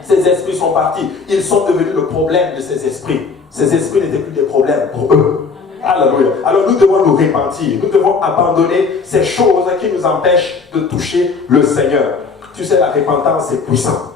Ces esprits sont partis. Ils sont devenus le problème de ces esprits. Ces esprits n'étaient plus des problèmes pour eux. Alléluia. Alors nous devons nous repentir. Nous devons abandonner ces choses qui nous empêchent de toucher le Seigneur. Tu sais, la repentance, c'est puissant.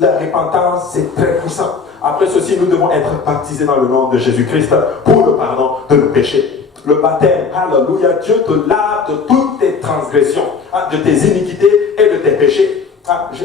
La repentance, c'est très puissant. Après ceci, nous devons être baptisés dans le nom de Jésus-Christ pour le pardon de nos péchés. Le baptême, alléluia, Dieu te lave de toutes tes transgressions, de tes iniquités et de tes péchés.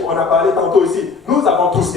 On a parlé tantôt ici, nous avons tous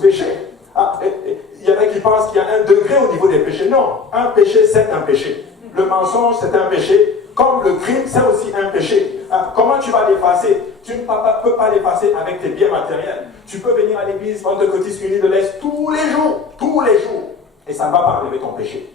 péché. Il y en a qui pensent qu'il y a un degré au niveau des péchés. Non, un péché, c'est un péché. Le mensonge, c'est un péché. Comme le crime, c'est aussi un péché. Comment tu vas l'effacer? Tu ne peux pas l'effacer avec tes biens matériels. Tu peux venir à l'église pentecôtiste unie de l'Est tous les jours, et ça ne va pas enlever ton péché.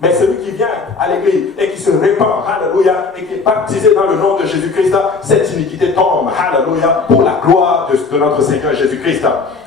Mais celui qui vient à l'église et qui se répand, alléluia, et qui est baptisé dans le nom de Jésus-Christ, cette iniquité tombe, alléluia, pour la gloire de notre Seigneur Jésus-Christ.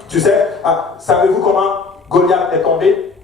Tu sais, savez-vous comment Goliath est tombé?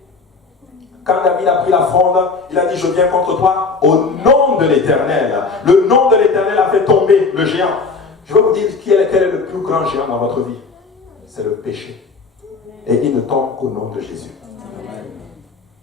Quand David a pris la fronde, il a dit, je viens contre toi au nom de l'Éternel. Le nom de l'Éternel a fait tomber le géant. Je vais vous dire quel est le plus grand géant dans votre vie. C'est le péché. Et il ne tombe qu'au nom de Jésus.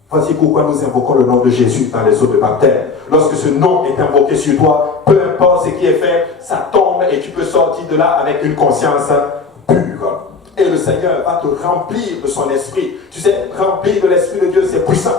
Voici pourquoi nous invoquons le nom de Jésus dans les eaux de baptême. Lorsque ce nom est invoqué sur toi, peu importe ce qui est fait, ça tombe et tu peux sortir de là avec une conscience pure. Et le Seigneur va te remplir de son esprit. Tu sais, remplir de l'Esprit de Dieu, c'est puissant.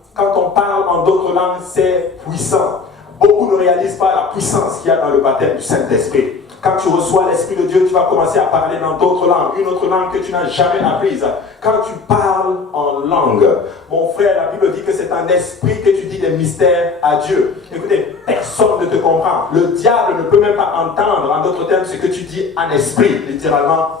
Quand on parle en d'autres langues, c'est puissant. Beaucoup ne réalisent pas la puissance qu'il y a dans le baptême du Saint-Esprit. Quand tu reçois l'Esprit de Dieu, tu vas commencer à parler dans d'autres langues, une autre langue que tu n'as jamais apprise. Quand tu parles en langue, mon frère, la Bible dit que c'est un esprit que tu dis des mystères à Dieu. Écoutez, personne ne te comprend. Le diable ne peut même pas entendre, en d'autres termes, ce que tu dis en esprit, littéralement,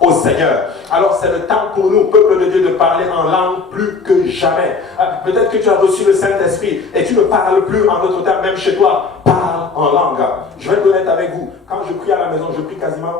au Seigneur. Alors c'est le temps pour nous, peuple de Dieu, de parler en langue plus que jamais. Peut-être que tu as reçu le Saint-Esprit et tu ne parles plus, en d'autres termes, même chez toi, parle en langue. Je vais être honnête avec vous. Quand je prie à la maison, je prie quasiment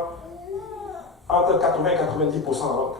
entre 80 et 90% en langue.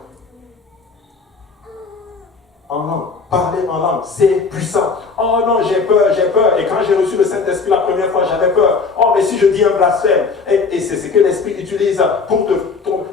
En langue. Parler en langue, c'est puissant. Oh non, j'ai peur. Et quand j'ai reçu le Saint-Esprit la première fois, j'avais peur. Oh, mais si je dis un blasphème, et c'est ce que l'Esprit utilise pour te...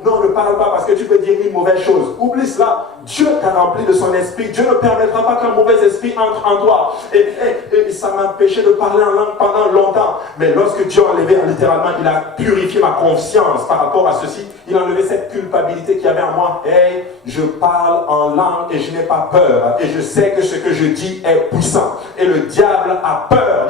Non, ne parle pas parce que tu peux dire une mauvaise chose. Oublie cela. Dieu t'a rempli de son esprit. Dieu ne permettra pas qu'un mauvais esprit entre en toi. Et ça m'empêchait de parler en langue pendant longtemps. Mais lorsque Dieu a enlevé, littéralement, il a purifié ma conscience par rapport à ceci. Il a enlevé cette culpabilité qu'il y avait en moi. Hey, je parle en langue et je n'ai pas peur. Et je sais que ce que je dis est puissant. Et le diable a peur,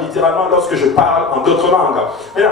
littéralement, lorsque je parle en d'autres langues. Maintenant,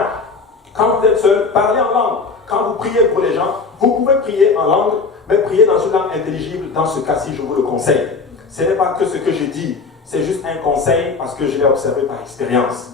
quand vous êtes seul, parlez en langue. Quand vous priez pour les gens, vous pouvez prier en langue, mais prier dans une langue intelligible. Dans ce cas-ci, je vous le conseille. Ce n'est pas que ce que je dis, c'est juste un conseil parce que je l'ai observé par expérience.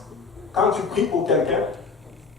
Quand tu pries pour quelqu'un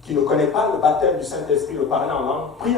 qui ne connaît pas le baptême du Saint-Esprit, le parler en langue, prie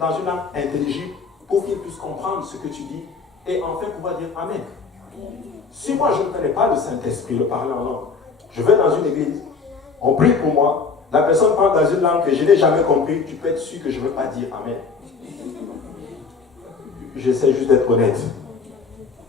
dans une langue intelligible pour qu'il puisse comprendre ce que tu dis et enfin pouvoir dire Amen. Si moi je ne connais pas le Saint-Esprit, le parler en langue, je vais dans une église, on prie pour moi, la personne parle dans une langue que je n'ai jamais compris, tu peux être sûr que je ne veux pas dire Amen. J'essaie juste d'être honnête.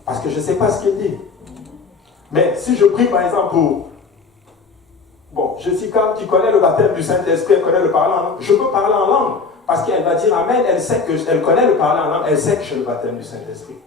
Parce que je ne sais pas ce qu'il dit. Mais si je prie par exemple pour... Bon, Jessica qui connaît le baptême du Saint-Esprit, elle connaît le parler en langue, je peux parler en langue. Parce qu'elle va dire Amen, elle sait qu'elle connaît le parler en langue, elle sait que j'ai le baptême du Saint-Esprit.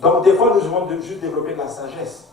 Donc des fois nous devons juste développer de la sagesse.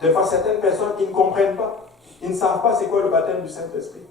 Des fois certaines personnes ils ne comprennent pas. Ils ne savent pas c'est quoi le baptême du Saint-Esprit.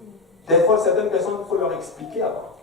Des fois certaines personnes, il faut leur expliquer avant.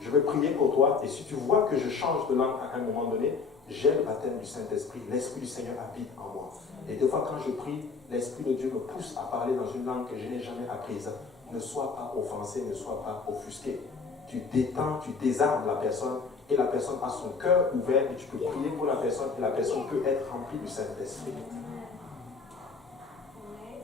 Je vais prier pour toi et si tu vois que je change de langue à un moment donné, j'ai le baptême du Saint-Esprit. L'Esprit du Seigneur habite en moi. Et des fois quand je prie, l'Esprit de Dieu me pousse à parler dans une langue que je n'ai jamais apprise. Ne sois pas offensé, ne sois pas offusqué. Tu détends, tu désarmes la personne et la personne a son cœur ouvert et tu peux prier pour la personne et la personne peut être remplie du Saint-Esprit.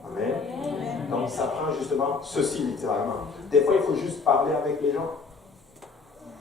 Amen. Donc ça prend justement ceci littéralement. Des fois il faut juste parler avec les gens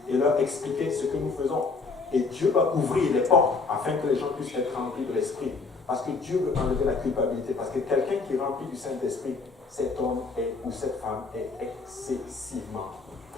et leur expliquer ce que nous faisons. Et Dieu va ouvrir les portes afin que les gens puissent être remplis de l'Esprit. Parce que Dieu veut enlever la culpabilité. Parce que quelqu'un qui est rempli du Saint-Esprit, cet homme ou cette femme est excessivement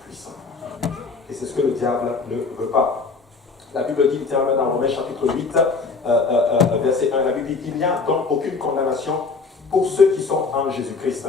puissant. Et c'est ce que le diable ne veut pas. La Bible dit littéralement dans Romains chapitre 8, verset 1, la Bible dit, il n'y a donc aucune condamnation pour ceux qui sont en Jésus-Christ.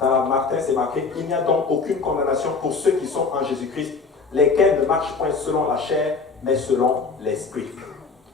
Dans Martin, c'est marqué, il n'y a donc aucune condamnation pour ceux qui sont en Jésus-Christ, lesquels ne marchent point selon la chair, mais selon l'esprit.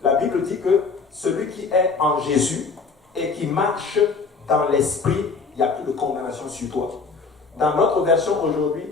La Bible dit que celui qui est en Jésus et qui marche dans l'esprit, il n'y a plus de condamnation sur toi. Dans notre version aujourd'hui,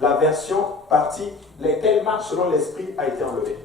la version partie, lesquels marchent selon l'esprit, a été enlevée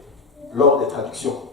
lors des traductions.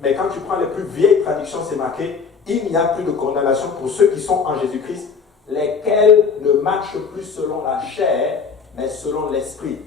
Mais quand tu prends les plus vieilles traductions, c'est marqué, il n'y a plus de condamnation pour ceux qui sont en Jésus-Christ, lesquels ne marchent plus selon la chair, mais selon l'esprit.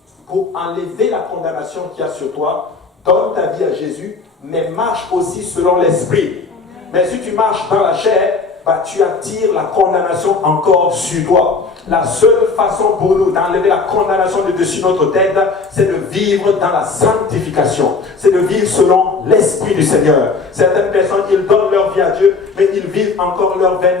Pour enlever la condamnation qu'il y a sur toi, donne ta vie à Jésus, mais marche aussi selon l'esprit. Mais si tu marches dans la chair, tu attires la condamnation encore sur toi. La seule façon pour nous d'enlever la condamnation de dessus notre tête, c'est de vivre dans la sanctification. C'est de vivre selon l'Esprit du Seigneur. Certaines personnes, ils donnent leur vie à Dieu, mais ils vivent encore leur vaine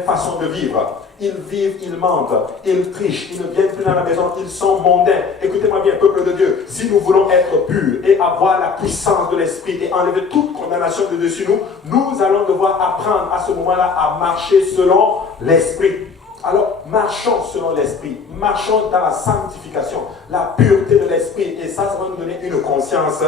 façon de vivre. Ils vivent, ils mentent, ils trichent, ils ne viennent plus dans la maison, ils sont mondains. Écoutez-moi bien, peuple de Dieu, si nous voulons être purs et avoir la puissance de l'Esprit et enlever toute condamnation de dessus nous, nous allons devoir apprendre à ce moment-là à marcher selon l'Esprit. Alors, marchons selon l'Esprit, marchons dans la sanctification, la pureté de l'Esprit, et ça va nous donner une conscience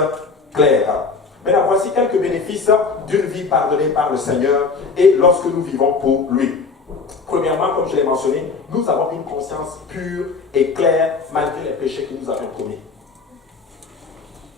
claire. Maintenant, voici quelques bénéfices d'une vie pardonnée par le Seigneur et lorsque nous vivons pour lui. Premièrement, comme je l'ai mentionné, nous avons une conscience pure et claire malgré les péchés que nous avons commis.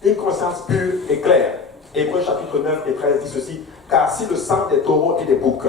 Une conscience pure et claire. Hébreux chapitre 9 et 13 dit ceci, car si le sang des taureaux et des boucs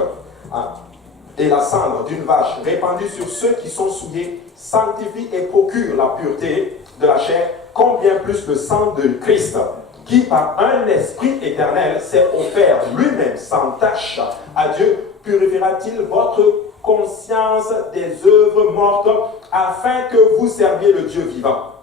et la cendre d'une vache répandue sur ceux qui sont souillés sanctifie et procure la pureté de la chair, combien plus le sang de Christ, qui par un esprit éternel s'est offert lui-même sans tache à Dieu, purifiera-t-il votre conscience des œuvres mortes afin que vous serviez le Dieu vivant.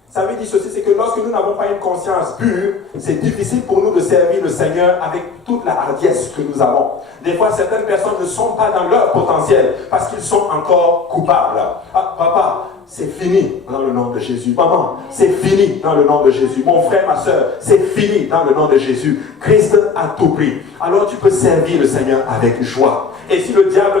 Ça veut dire ceci, c'est que lorsque nous n'avons pas une conscience pure, c'est difficile pour nous de servir le Seigneur avec toute la hardiesse que nous avons. Des fois, certaines personnes ne sont pas dans leur potentiel parce qu'ils sont encore coupables. Ah, papa, c'est fini dans le nom de Jésus. Maman, c'est fini dans le nom de Jésus. Mon frère, ma soeur, c'est fini dans le nom de Jésus. Christ a tout pris. Alors tu peux servir le Seigneur avec joie. Et si le diable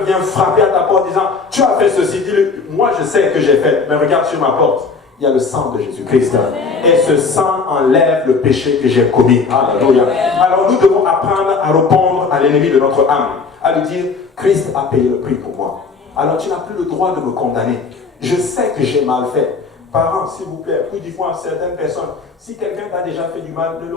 vient frapper à ta porte disant, tu as fait ceci, dis-lui, moi je sais que j'ai fait, mais regarde sur ma porte. Il y a le sang de Jésus-Christ. Et ce sang enlève le péché que j'ai commis. Alléluia. Alors nous devons apprendre à répondre à l'ennemi de notre âme. À lui dire, Christ a payé le prix pour moi. Alors tu n'as plus le droit de me condamner. Je sais que j'ai mal fait. Parents, s'il vous plaît, plus dis fois à certaines personnes, si quelqu'un t'a déjà fait du mal, ne le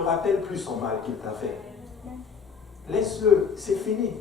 rappelle plus son mal qu'il t'a fait. Laisse-le, c'est fini.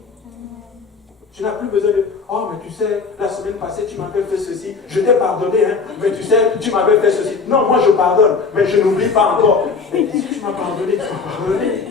Tu n'as plus besoin de « Oh, mais tu sais, la semaine passée, tu m'avais fait ceci. Je t'ai pardonné, hein, mais tu sais, tu m'avais fait ceci. » Non, moi je pardonne, mais je n'oublie pas encore. Mais si tu m'as pardonné, tu m'as pardonné.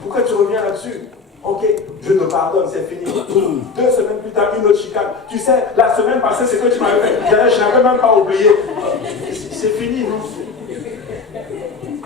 Pourquoi tu reviens là-dessus? Ok, je te pardonne, c'est fini. 2 semaines plus tard, une autre chicane. Tu sais, la semaine passée, c'est que tu m'avais fait. D'ailleurs, je n'avais même pas oublié. C'est fini, non?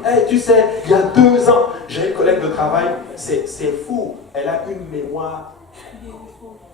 Hey, tu sais, il y a 2 ans, j'ai une collègue de travail, c'est fou. Elle a une mémoire.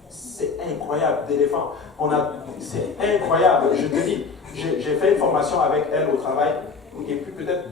C'est incroyable, d'éléphant. C'est incroyable, je te dis. J'ai fait une formation avec elle au travail, et puis peut-être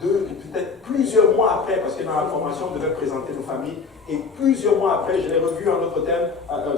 plusieurs mois après, parce que dans la formation, on devait présenter nos familles, et plusieurs mois après, je l'ai revu un autre thème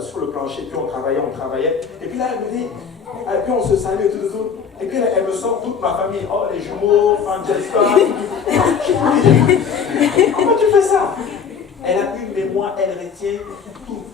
sur le plancher, puis on travaillait, et puis là, elle me dit, et puis on se salue et tout, et puis elle me sort toute ma famille, oh, les jumeaux, Francesca, comment tu fais ça? Elle a une mémoire, elle retient tout.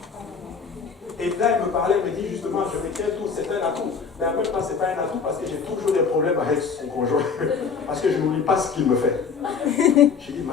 Et là, elle me parlait, elle me dit justement, je retiens tout, c'est un atout. Mais en même temps, ce n'est pas un atout parce que j'ai toujours des problèmes avec son conjoint. Parce que je n'oublie pas ce qu'il me fait. J'ai dit,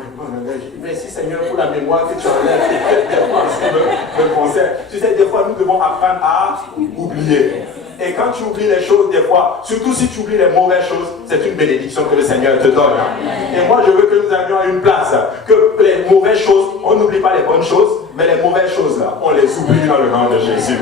merci Seigneur pour la mémoire que tu enlèves. Des fois, ce qui me concerne. Tu sais, des fois, nous devons apprendre à oublier. Et quand tu oublies les choses, des fois, surtout si tu oublies les mauvaises choses, c'est une bénédiction que le Seigneur te donne. Et moi, je veux que nous allions à une place, que les mauvaises choses, on n'oublie pas les bonnes choses, mais les mauvaises choses, là, on les oublie dans le nom de Jésus.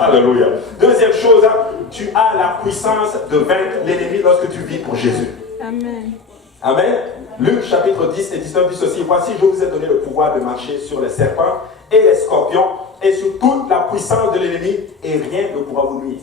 Alléluia. Deuxième chose, tu as la puissance de vaincre l'ennemi lorsque tu vis pour Jésus. Amen. Amen. Luc chapitre 10 et 19 dit ceci, voici, je vous ai donné le pouvoir de marcher sur les serpents et les scorpions et sur toute la puissance de l'ennemi et rien ne pourra vous nuire.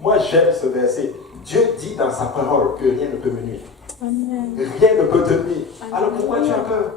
Moi, j'aime ce verset. Dieu dit dans sa parole que rien ne peut me nuire. Amen. Rien ne peut te nuire. Alors pourquoi tu as peur?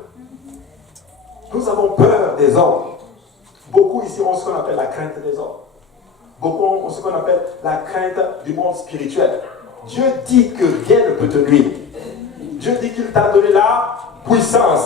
Nous avons peur des hommes. Beaucoup ici ont ce qu'on appelle la crainte des hommes. Beaucoup ont ce qu'on appelle la crainte du monde spirituel. Dieu dit que rien ne peut te nuire. Dieu dit qu'il t'a donné la puissance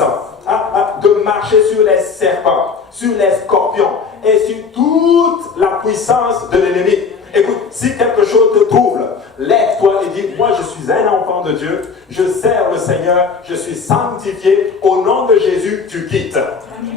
de marcher sur les serpents, sur les scorpions et sur toute la puissance de l'ennemi. Écoute, si quelque chose te trouble, lève-toi et dis, moi je suis un enfant de Dieu, je sers le Seigneur, je suis sanctifié, au nom de Jésus tu quittes,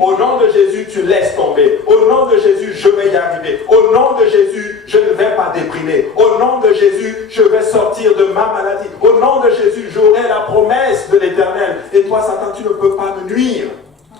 au nom de Jésus tu laisses tomber, au nom de Jésus je vais y arriver, au nom de Jésus je ne vais pas déprimer, au nom de Jésus je vais sortir de ma maladie, au nom de Jésus j'aurai la promesse de l'Éternel, et toi Satan tu ne peux pas me nuire.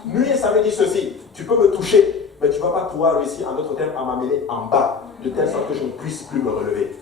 Nuire ça veut dire ceci, tu peux me toucher, mais tu ne vas pas pouvoir réussir, en d'autres termes, à m'amener en bas, de telle sorte que je ne puisse plus me relever.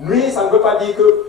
Nuire, ça ne veut pas dire que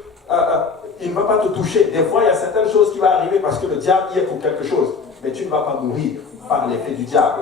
il ne va pas te toucher. Des fois, il y a certaines choses qui vont arriver parce que le diable y est pour quelque chose, mais tu ne vas pas mourir par l'effet du diable.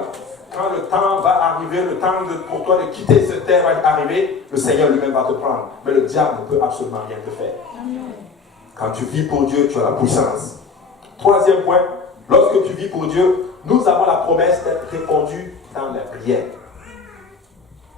Quand le temps va arriver, le temps pour toi de quitter cette terre va arriver, le Seigneur lui-même va te prendre. Mais le diable ne peut absolument rien te faire. Quand tu vis pour Dieu, tu as la puissance. Troisième point, lorsque tu vis pour Dieu, nous avons la promesse d'être répondus dans la prière.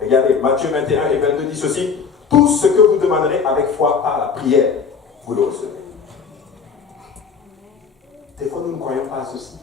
Regardez, Matthieu 21 et 22 dit ceci, tout ce que vous demanderez avec foi par la prière, vous le recevez. Des fois, nous ne croyons pas à ceci.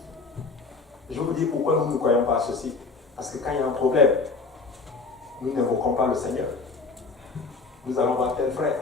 Je vais vous dire pourquoi nous ne croyons pas à ceci. Parce que quand il y a un problème, nous n'invoquons pas le Seigneur. Nous allons voir tel frère.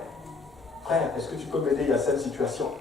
Frère, est-ce que tu peux m'aider? Il y a cette situation.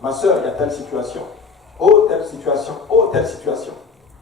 Ma soeur, il y a telle situation. Oh, telle situation. Oh, telle situation.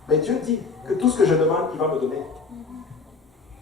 Mais Dieu dit que tout ce que je demande, il va me donner.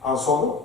En son nom.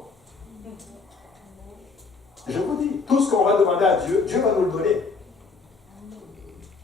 Je vous dis, tout ce qu'on va demander à Dieu, Dieu va nous le donner.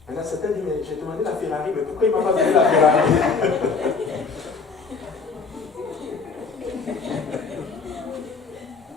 Maintenant, certains disent, mais j'ai demandé la Ferrari, mais pourquoi il ne m'a pas donné la Ferrari?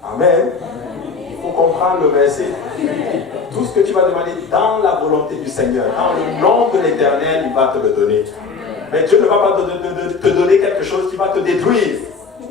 Amen. Il faut comprendre le verset. Tout ce que tu vas demander dans la volonté du Seigneur, dans le nom de l'Éternel, il va te le donner. Mais Dieu ne va pas te donner quelque chose qui va te détruire.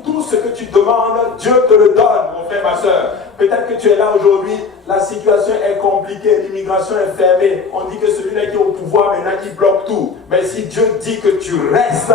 Tout ce que tu demandes, Dieu te le donne, mon frère, ma soeur. Peut-être que tu es là aujourd'hui, la situation est compliquée, l'immigration est fermée. On dit que celui-là qui est au pouvoir maintenant, il bloque tout. Mais si Dieu dit que tu restes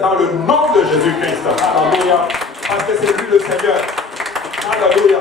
dans le nom de Jésus-Christ. Alléluia. Parce que c'est lui le Seigneur. Alléluia.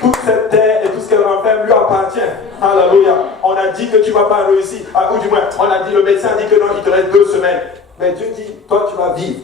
Toute cette terre et tout ce qu'elle renferme lui appartient. Alléluia. On a dit que tu ne vas pas réussir. Ou du moins, on a dit, le médecin dit que non, il te reste 2 semaines. Mais Dieu dit, toi tu vas vivre.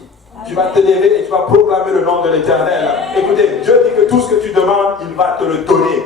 Tu vas te lever et tu vas proclamer le nom de l'Éternel. Écoutez, Dieu dit que tout ce que tu demandes, il va te le donner.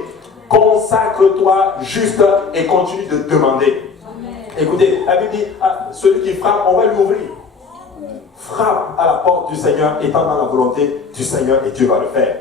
Consacre-toi juste et continue de demander. Amen. Écoutez, la Bible dit, celui qui frappe, on va lui ouvrir. Frappe à la porte du Seigneur, étant dans la volonté du Seigneur et Dieu va le faire.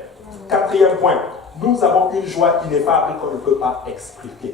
4e point, nous avons une joie ineffable qu'on ne peut pas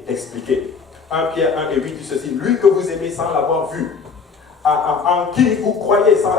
expliquer. 1 Pierre 1 et 8 dit ceci, lui que vous aimez sans l'avoir vu, en qui vous croyez sans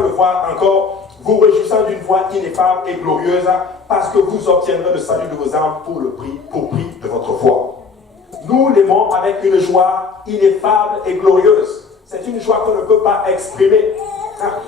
le voir encore, vous réjouissant d'une foi ineffable et glorieuse, parce que vous obtiendrez le salut de vos âmes pour prix de votre foi. Nous l'aimons avec une joie ineffable et glorieuse. C'est une joie qu'on ne peut pas exprimer.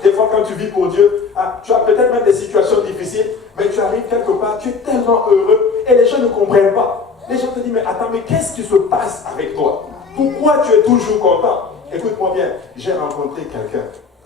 Des fois, quand tu vis pour Dieu, tu as peut-être même des situations difficiles, mais tu arrives quelque part, tu es tellement heureux, et les gens ne comprennent pas. Les gens te disent, mais attends, mais qu'est-ce qui se passe avec toi? Pourquoi tu es toujours content? Écoute-moi bien, j'ai rencontré quelqu'un,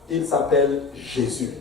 il s'appelle Jésus,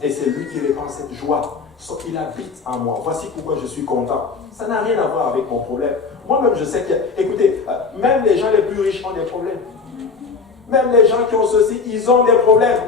et c'est lui qui répand cette joie, il habite en moi. Voici pourquoi je suis content. Ça n'a rien à voir avec mon problème. Moi-même, je sais que, écoutez, même les gens les plus riches ont des problèmes. Même les gens qui ont ceci, ils ont des problèmes.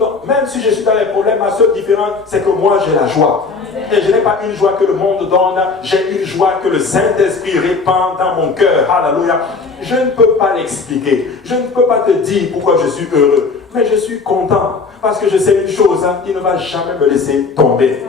Donc, même si je suis dans les problèmes, ma seule différence, c'est que moi, j'ai la joie. Et je n'ai pas une joie que le monde donne, j'ai une joie que le Saint-Esprit répand dans mon cœur. Alléluia. Je ne peux pas l'expliquer. Je ne peux pas te dire pourquoi je suis heureux. Mais je suis content. Parce que je sais une chose, il ne va jamais me laisser tomber.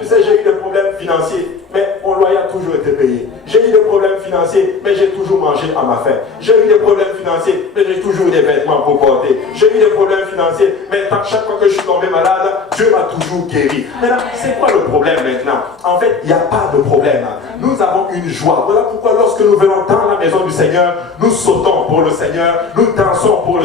Tu sais, j'ai eu des problèmes financiers, mais mon loyer a toujours été payé. J'ai eu des problèmes financiers, mais j'ai toujours mangé à ma faim. J'ai eu des problèmes financiers, mais j'ai toujours eu des vêtements pour porter. J'ai eu des problèmes financiers, mais chaque fois que je suis tombé malade, Dieu m'a toujours guéri. Maintenant, c'est quoi le problème maintenant? En fait, il n'y a pas de problème. Nous avons une joie. Voilà pourquoi lorsque nous venons dans la maison du Seigneur, nous sautons pour le Seigneur, nous dansons pour le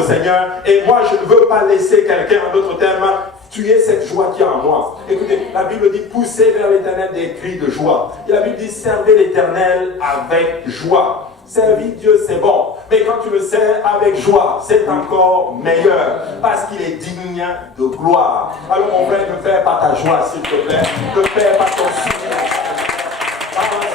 Seigneur. Et moi, je ne veux pas laisser quelqu'un, en d'autres termes, tuer cette joie qui est en moi. Écoutez, la Bible dit poussez vers l'Éternel des cris de joie. Et la Bible dit servez l'Éternel avec joie. Servir Dieu, c'est bon. Mais quand tu le sers avec joie, c'est encore meilleur. Parce qu'il est digne de gloire. Alors mon frère, ne perds pas ta joie, s'il te plaît. Ne perds pas ton souvenir.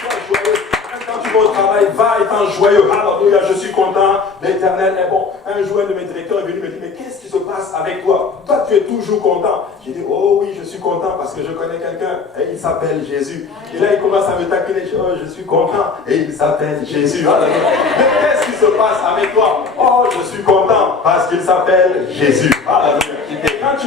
Sois joyeux. Quand tu vas au travail, va étant joyeux. Alléluia, je suis content. L'Éternel est bon. Un jour, un de mes directeurs est venu me dire, mais qu'est-ce qui se passe avec toi? Toi, tu es toujours content. J'ai dit, oh oui, je suis content parce que je connais quelqu'un et il s'appelle Jésus. Et là, il commence à me taquiner. Je dis, oh, je suis content et il s'appelle Jésus. Alléluia. Mais qu'est-ce qui se passe avec toi? Oh, je suis content parce qu'il s'appelle Jésus. Alléluia. Et quand tu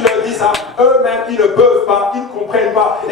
leur dis ça, eux-mêmes, ils ne peuvent pas, ils ne comprennent pas.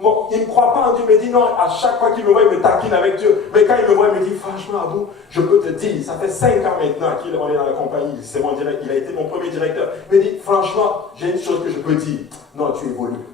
Bon, il ne croit pas en Dieu, mais dit non, à chaque fois qu'il me voit, il me taquine avec Dieu. Mais quand il me voit, il me dit, franchement, Abou, je peux te dire, ça fait 5 ans maintenant qu'il est dans la compagnie, c'est mon directeur, il a été mon premier directeur. Il me dit, franchement, j'ai une chose que je peux dire, non, tu évolues.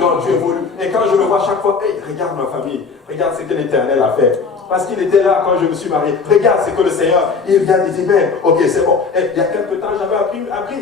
Non, tu évolues. Et quand je le vois chaque fois, hey, regarde ma famille, regarde ce que l'Éternel a fait. Parce qu'il était là quand je me suis marié. Regarde ce que le Seigneur, il vient de dire, mais ok, c'est bon. Et il y a quelque temps, j'avais appris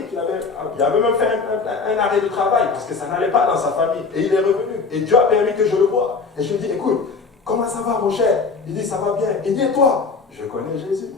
qu'il avait même fait un arrêt de travail parce que ça n'allait pas dans sa famille. Et il est revenu. Et Dieu a permis que je le voie. Et je lui dis, écoute, comment ça va mon cher? Il dit, ça va bien. Il dit, et toi? Je connais Jésus.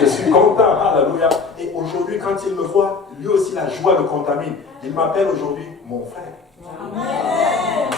Je suis content. Alléluia. Et aujourd'hui, quand il me voit, lui aussi la joie le contamine. Il m'appelle aujourd'hui mon frère. Amen.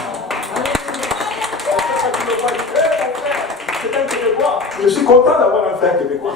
C'est un Québécois. Je suis content d'avoir un frère québécois.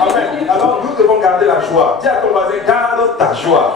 Amen. Alors nous devons garder la joie. Dis à ton voisin, garde ta joie.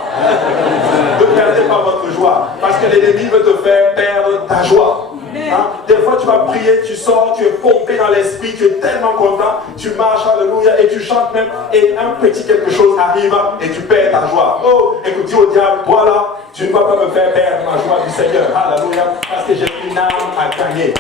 Ne perdez pas votre joie. Parce que l'ennemi veut te faire perdre ta joie. Hein? Des fois tu vas prier, tu sors, tu es pompé dans l'esprit, tu es tellement content, tu marches, alléluia, et tu chantes même, et un petit quelque chose arrive et tu perds ta joie. Oh, écoute, dis au diable, toi là, tu ne vas pas me faire perdre ma joie du Seigneur. Alléluia, parce que j'ai une âme à gagner.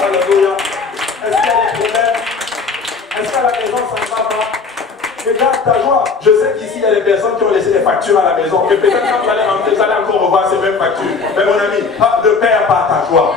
Alléluia. Est-ce qu'il y a des problèmes? Est-ce qu'à la maison ça ne va pas? Regarde ta joie. Je sais qu'ici il y a des personnes qui ont laissé des factures à la maison. Et peut-être quand vous allez rentrer, vous allez encore revoir ces mêmes factures. Mais mon ami, ne perds pas ta joie.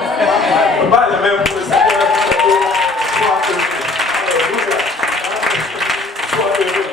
Pas les mêmes pour le Seigneur. Sois heureux. Alléluia. Sois heureux.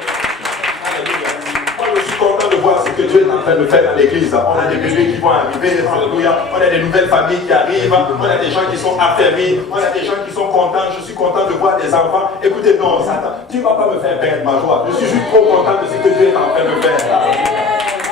Alléluia. Moi je suis content de voir ce que Dieu est en train de faire dans l'église. On a des bébés qui vont arriver. Alléluia. On a des nouvelles familles qui arrivent. On a des gens qui sont affermis. On a des gens qui sont contents. Je suis content de voir des enfants. Écoutez, non, Satan, tu ne vas pas me faire perdre ma joie. Je suis juste trop content de ce que Dieu est en train de faire.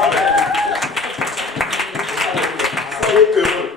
Amen. Soyez heureux.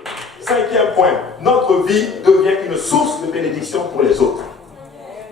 5e point. Notre vie devient une source de bénédiction pour les autres.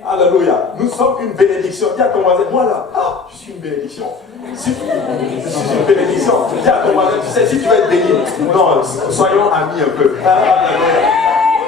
Alléluia. Nous sommes une bénédiction. Dis à ton voisin, moi là, je suis une bénédiction. Je suis une bénédiction. Dis à ton voisin, tu sais, si tu veux être béni, non, soyons amis un peu. Alléluia.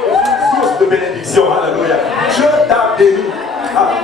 Une source de bénédiction. Alléluia. Dieu t'a béni.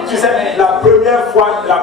Tu sais, la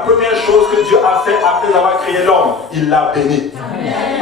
première chose que Dieu a fait après avoir créé l'homme, il l'a béni.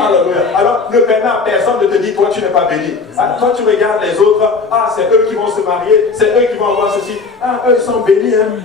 Alléluia. Alors, ne permets à personne de te dire, toi tu n'es pas béni. Toi tu regardes les autres, c'est eux qui vont se marier, c'est eux qui vont avoir ceci. Eux ils sont bénis. Hein.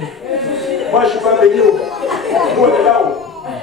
Moi je ne suis pas béni. Nous on est là-haut.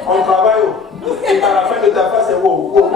On travaille. Et à la fin de ta face, c'est wow.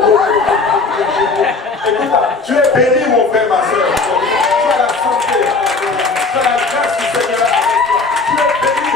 Écoute, tu es béni mon frère, ma soeur. Tu as la santé. Tu as la grâce du Seigneur avec toi. Tu es béni.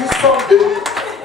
Nous sommes bénis.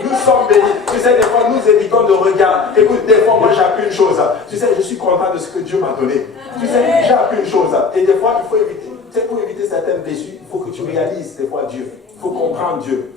Nous sommes bénis. Tu sais, des fois, nous évitons de regarder. Écoute, des fois, moi, j'ai appris une chose. Tu sais, je suis content de ce que Dieu m'a donné. Tu sais, j'ai appris une chose. Et des fois, il faut éviter. Tu sais, pour éviter certaines blessures, il faut que tu réalises, des fois, Dieu. Il faut comprendre Dieu.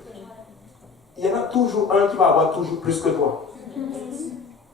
Il y en a toujours un qui va avoir toujours plus que toi.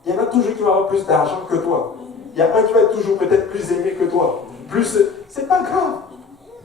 Il y en a toujours qui va avoir plus d'argent que toi. Il y a un qui va être toujours peut-être plus aimé que toi. Plus, c'est pas grave.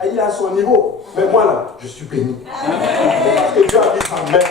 Il est à son niveau. Mais moi, là, je suis béni. Parce que Dieu a mis sa main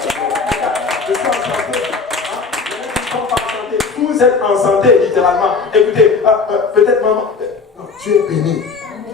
sur moi. Je suis en santé. Vous êtes en santé, littéralement. Écoutez, peut-être maman, non, tu es béni.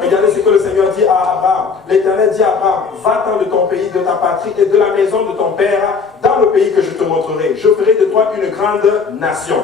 Regardez ce que le Seigneur dit à Abraham. L'Éternel dit à Abraham, va-t'en de ton pays, de ta patrie et de la maison de ton père, dans le pays que je te montrerai. Je ferai de toi une grande nation.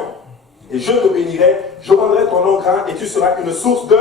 Et je te bénirai, je rendrai ton nom grand et tu seras une source de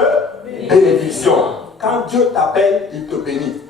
bénédiction. Quand Dieu t'appelle, il te bénit.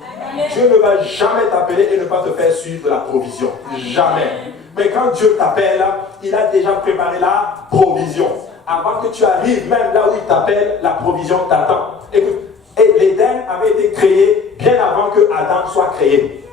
Dieu ne va jamais t'appeler et ne pas te faire suivre de la provision. Jamais. Mais quand Dieu t'appelle, il a déjà préparé la provision. Avant que tu arrives, même là où il t'appelle, la provision t'attend. Écoute, et l'Éden avait été créé bien avant que Adam soit créé.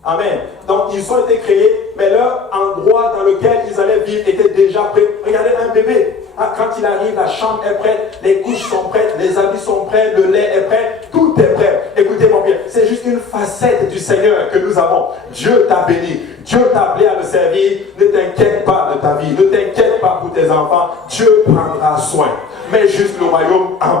Amen. Donc, ils ont été créés, mais leur endroit dans lequel ils allaient vivre était déjà prêt. Regardez un bébé. Quand il arrive, la chambre est prête, les couches sont prêtes, les habits sont prêts, le lait est prêt, tout est prêt. Écoutez-moi bien, c'est juste une facette du Seigneur que nous avons. Dieu t'a béni, Dieu t'a appelé à le servir. Ne t'inquiète pas de ta vie, ne t'inquiète pas pour tes enfants. Dieu prendra soin. Mais juste le royaume en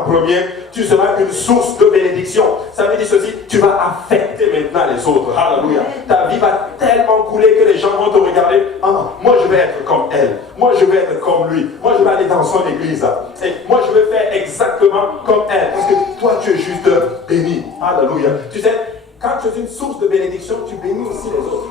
premier, tu seras une source de bénédiction. Ça veut dire ceci, tu vas affecter maintenant les autres. Alléluia. Ta vie va tellement couler que les gens vont te regarder. Ah, moi je vais être comme elle. Moi je vais être comme lui. Moi je vais aller dans son église. Et moi je vais faire exactement comme elle. Parce que toi tu es juste béni. Alléluia. Tu sais, quand tu es une source de bénédiction, tu bénis aussi les autres.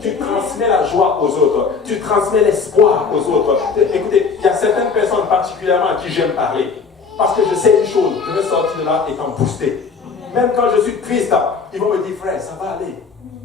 Tu transmets la joie aux autres. Tu transmets l'espoir aux autres. Écoutez, il y a certaines personnes particulièrement à qui j'aime parler. Parce que je sais une chose, je vais sortir de là étant boosté. Même quand je suis triste, ils vont me dire, frère, ça va aller.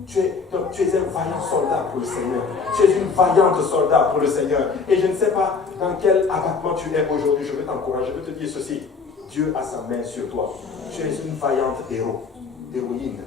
Tu es un vaillant soldat pour le Seigneur. Tu es une vaillante soldat pour le Seigneur. Et je ne sais pas dans quel abattement tu es aujourd'hui. Je veux t'encourager, je veux te dire ceci. Dieu a sa main sur toi. Tu es une vaillante héroïne.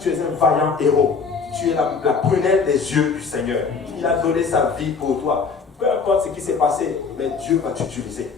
Tu es un vaillant héros. Tu es la prunelle des yeux du Seigneur. Il a donné sa vie pour toi. Peu importe ce qui s'est passé, mais Dieu va t'utiliser.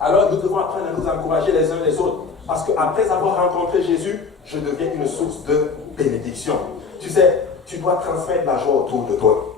Alors nous devons apprendre à nous encourager les uns les autres. Parce qu'après avoir rencontré Jésus, je deviens une source de bénédiction. Tu sais, tu dois transmettre la joie autour de toi.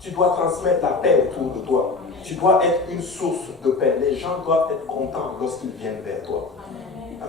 Tu dois transmettre la paix autour de toi. Tu dois être une source de paix. Les gens doivent être contents lorsqu'ils viennent vers toi.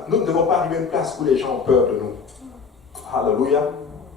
Nous ne devons pas arriver à une place où les gens ont peur de nous. Alléluia.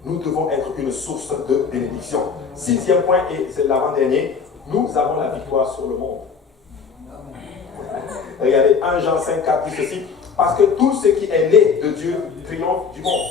Nous devons être une source de bénédiction. 6e point, et c'est l'avant-dernier, nous avons la victoire sur le monde. Regardez, 1 Jean 5, 4 dit ceci, parce que tout ce qui est né de Dieu triomphe du monde.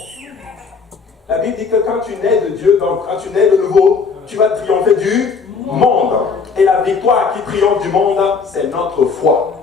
La Bible dit que quand tu nais de Dieu, donc quand tu nais de nouveau, tu vas triompher du monde. Et la victoire qui triomphe du monde, c'est notre foi.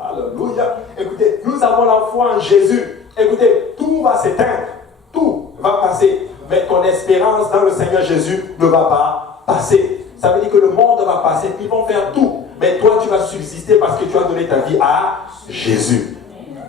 Alléluia. Écoutez, nous avons la foi en Jésus. Écoutez, tout va s'éteindre, tout va passer. Mais ton espérance dans le Seigneur Jésus ne va pas passer. Ça veut dire que le monde va passer, ils vont faire tout. Mais toi, tu vas subsister parce que tu as donné ta vie à Jésus.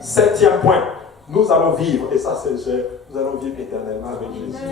7e point, nous allons vivre, et ça c'est nous allons vivre éternellement avec Jésus.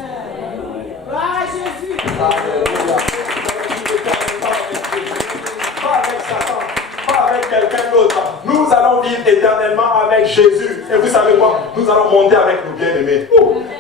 Gloire à Jésus. Alléluia. Nous allons vivre éternellement avec Jésus. Pas avec Satan, pas avec quelqu'un d'autre. Nous allons vivre éternellement avec Jésus. Et vous savez quoi? Nous allons monter avec nos bien-aimés.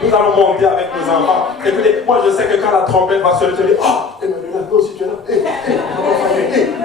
Nous allons monter avec nos enfants. Écoutez, moi je sais que quand la trompette va sonner, tu vas dire, oh, Emmanuel, toi aussi tu es là.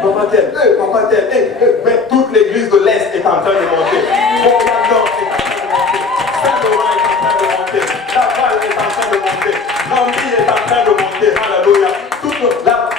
Papa tel, papa tel. Mais toute l'église de l'Est est en train de monter. Montréal-Nord est en train de monter. Saint-Laurent est en train de monter. Laval est en train de monter. Gambie est en train de monter. Alléluia.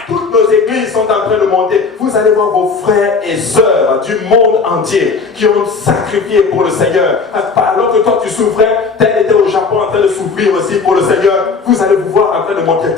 Toutes nos églises sont en train de monter. Vous allez voir vos frères et sœurs du monde entier qui ont sacrifié pour le Seigneur. Alors que toi tu souffrais, tel était au Japon en train de souffrir aussi pour le Seigneur. Vous allez vous voir en train de monter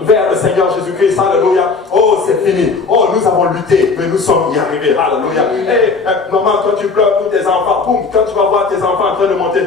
vers le Seigneur Jésus-Christ. Alléluia. Oh, c'est fini. Oh, nous avons lutté, mais nous sommes y arrivés. Alléluia. Et maman, quand tu pleures pour tes enfants, boum, quand tu vas voir tes enfants en train de monter,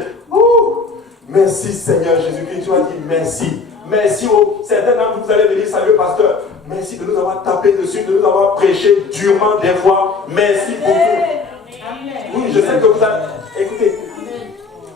merci Seigneur Jésus-Christ. Tu vas dire merci. Merci aux certains d'entre vous, allez venir saluer pasteur. Merci de nous avoir tapé dessus, de nous avoir prêché durement des fois. Merci pour tout. Oui, je sais que vous avez. Écoutez,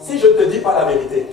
si je ne te dis pas la vérité,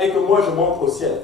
et que moi je monte au ciel,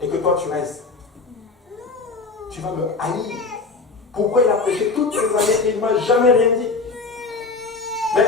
et que toi tu restes, tu vas me haïr. Pourquoi il a prêché toutes ces années et il ne m'a jamais rien dit? Mais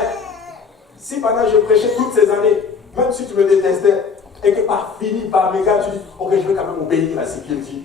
si pendant je prêchais toutes ces années, même si tu me détestais, et que par fini, par méga, tu dis, ok, je vais quand même obéir à ce qu'il dit.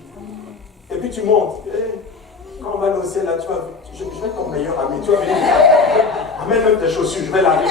Et puis tu montes. Quand on va au ciel, là, tu vas, je vais être ton meilleur ami. Tu vas venir. Amène même tes chaussures, je vais laver.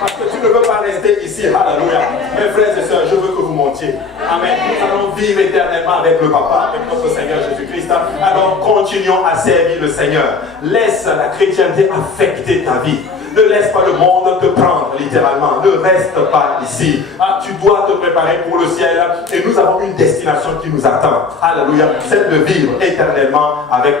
Parce que tu ne veux pas rester ici. Alléluia. Mes frères et sœurs, je veux que vous montiez. Amen. Nous allons vivre éternellement avec le Papa, avec notre Seigneur Jésus-Christ. Alors continuons à servir le Seigneur. Laisse la chrétienté affecter ta vie. Ne laisse pas le monde te prendre littéralement. Ne reste pas ici. Tu dois te préparer pour le ciel. Et nous avons une destination qui nous attend. Alléluia. Celle de vivre éternellement avec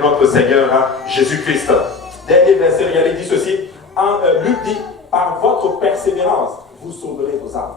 notre Seigneur Jésus-Christ. Dernier verset, regardez, il dit ceci. Luc dit, par votre persévérance, vous sauverez vos âmes.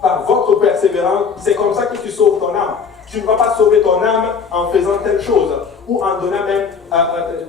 Par votre persévérance, c'est comme ça que tu sauves ton âme. Tu ne vas pas sauver ton âme en faisant telle chose ou en donnant même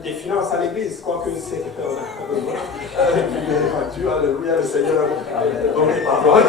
des finances à l'église, quoique c'est... Dieu, alléluia, le Seigneur donne les paroles.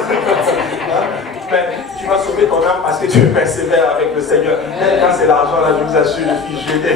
Mais tu vas sauver ton âme parce que tu persévères avec le Seigneur. Même quand c'est l'argent, là, je vous assure, je suis jeté.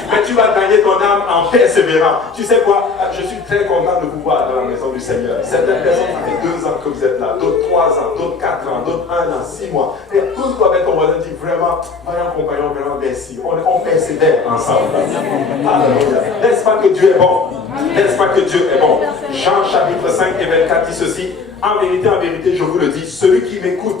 Mais tu vas gagner ton âme en persévérant. Tu sais quoi? Je suis très content de vous voir dans la maison du Seigneur. Certaines personnes, ça fait 2 ans que vous êtes là, d'autres 3 ans, d'autres 4 ans, d'autres 1 an, 6 mois. Et tous toi avec ton voisin, dis vraiment, voyons compagnon, vraiment merci. On persévère ensemble. Alléluia. N'est-ce pas que Dieu est bon? N'est-ce pas que Dieu est bon? Jean chapitre 5 et 24 dit ceci. En vérité, je vous le dis, celui qui m'écoute,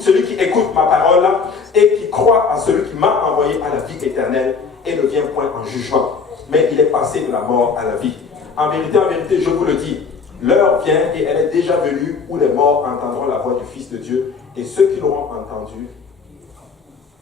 celui qui écoute ma parole et qui croit à celui qui m'a envoyé à la vie éternelle et ne vient point en jugement, mais il est passé de la mort à la vie. En vérité, je vous le dis, l'heure vient et elle est déjà venue où les morts entendront la voix du Fils de Dieu et ceux qui l'auront entendu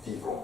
vivront.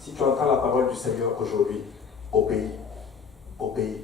Si tu entends la parole du Seigneur aujourd'hui, obéis, obéis.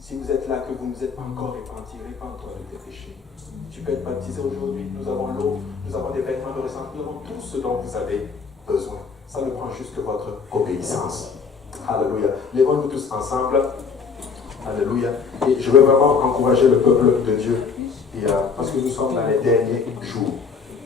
Si vous êtes là, que vous ne vous êtes pas encore repenti, repens-toi de tes péchés. Tu peux être baptisé aujourd'hui, nous avons l'eau, nous avons des vêtements de recensement, nous avons tout ce dont vous avez besoin. Ça ne prend juste que votre obéissance. Alléluia. Lèvons-nous tous ensemble. Alléluia. Et je veux vraiment encourager le peuple de Dieu. Et, parce que nous sommes dans les derniers jours.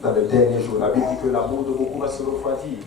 Dans les derniers jours. La Bible dit que l'amour de beaucoup va se refroidir.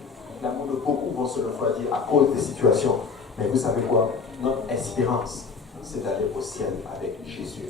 L'amour de beaucoup vont se refroidir à cause des situations. Mais vous savez quoi? Notre espérance, c'est d'aller au ciel avec Jésus.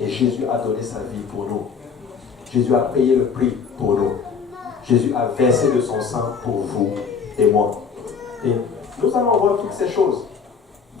Et Jésus a donné sa vie pour nous. Jésus a payé le prix pour nous. Jésus a versé de son sang pour vous et moi. Et nous allons voir toutes ces choses.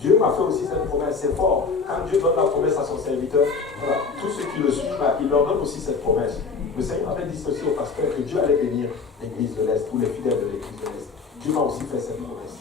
Dieu m'a fait aussi cette promesse, c'est fort. Quand Dieu donne la promesse à son serviteur, voilà, tous ceux qui le suivent, il leur donne aussi cette promesse. Le Seigneur avait dit ceci au pasteur que Dieu allait bénir l'église de l'Est, tous les fidèles de l'église de l'Est. Dieu m'a aussi fait cette promesse.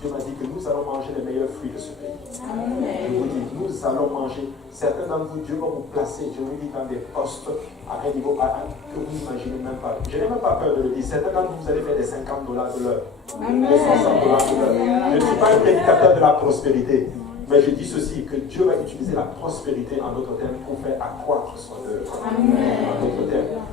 Dieu m'a dit que nous allons manger les meilleurs fruits de ce pays. Je vous dis, nous allons manger. Certains d'entre vous, Dieu va vous placer, je vous dis, dans des postes à un niveau que vous n'imaginez même pas. Je n'ai même pas peur de le dire. Certains d'entre vous, vous allez faire des $50 de l'heure, des $60 de l'heure. Je ne suis pas un prédicateur de la prospérité, mais je dis ceci, que Dieu va utiliser la prospérité en d'autres termes pour faire accroître son œuvre. En d'autres termes,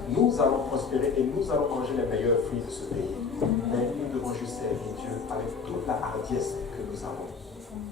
nous allons prospérer et nous allons manger les meilleurs fruits de ce pays. Mais nous devons juste servir Dieu avec toute la hardiesse que nous avons.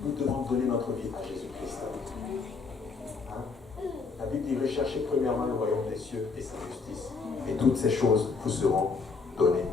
Nous devons donner notre vie à Jésus-Christ. Hein? La Bible dit, recherchez premièrement le royaume des cieux et sa justice. Et toutes ces choses vous seront données.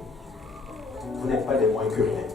Vous n'êtes pas des moins que rien.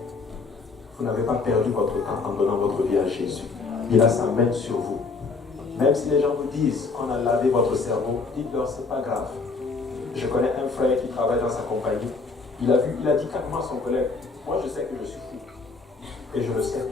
Vous n'avez pas perdu votre temps en donnant votre vie à Jésus. Il a sa main sur vous. Même si les gens vous disent qu'on a lavé votre cerveau, dites-leur, c'est pas grave. Je connais un frère qui travaille dans sa compagnie. Il a dit carrément à son collègue, moi je sais que je suis fou. Et je le sais.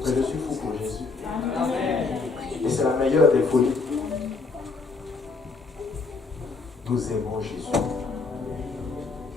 Mais je suis fou pour Jésus. Et c'est la meilleure des folies. Nous aimons Jésus.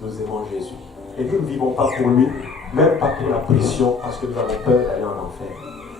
Nous aimons Jésus. Et nous ne vivons pas pour lui, même pas pour la pression, parce que nous avons peur d'aller en enfer.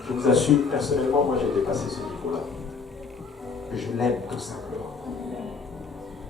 Je vous assure, personnellement, moi j'ai dépassé ce niveau-là. Je l'aime tout simplement.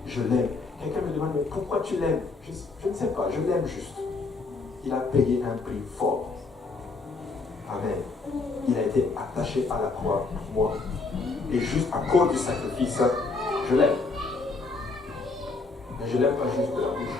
Je l'aime. Quelqu'un me demande, mais pourquoi tu l'aimes? Je ne sais pas, je l'aime juste. Il a payé un prix fort. Amen. Il a été attaché à la croix pour moi. Et juste à cause du sacrifice, je l'aime. Mais je l'aime pas juste de la bouche.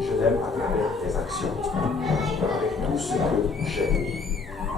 Je l'aime à travers des actions. Avec tout ce que j'aime.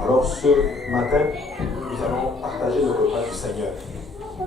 Alors ce matin, nous allons partager le repas du Seigneur.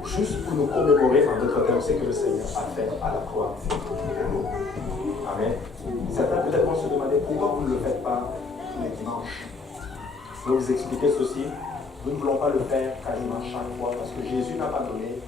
Juste pour nous commémorer en d'autres termes ce que le Seigneur a fait à la croix pour nous. Amen. Certains peut-être vont se demander pourquoi vous ne le faites pas tous les dimanches. Je vais vous expliquer ceci. Nous ne voulons pas le faire quasiment chaque fois parce que Jésus n'a pas donné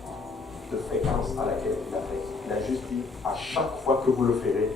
de fréquence à laquelle il a fait. Il a juste dit à chaque fois que vous le ferez,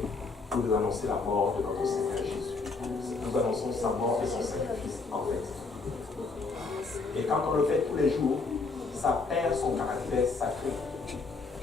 vous annoncez la mort de notre Seigneur Jésus. Nous annonçons sa mort et son sacrifice en fait. Et quand on le fait tous les jours, ça perd son caractère sacré.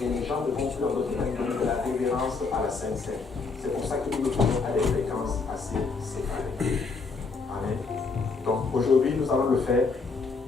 Et les gens ne vont plus en d'autres termes donner de la révérence à la Sainte Seine. C'est pour ça que nous le faisons à des fréquences assez séparées. Amen. Donc aujourd'hui, nous allons le faire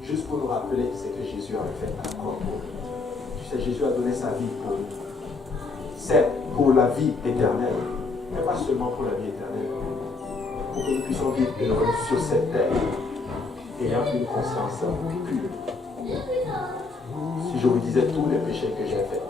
juste pour nous rappeler ce que Jésus a fait à la croix pour nous. Tu sais, Jésus a donné sa vie pour nous. Certes, pour la vie éternelle, mais pas seulement pour la vie éternelle. Pour que nous puissions vivre heureux sur cette terre, ayant une conscience pure. Si je vous disais tous les péchés que j'ai faits,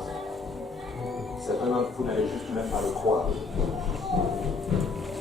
certains d'entre vous n'allez juste même pas le croire.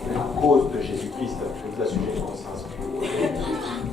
Mais à cause de Jésus-Christ, je vous assure, j'ai conscience.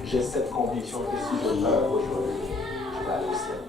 J'ai cette conviction que si je meurs aujourd'hui, je vais aller au ciel.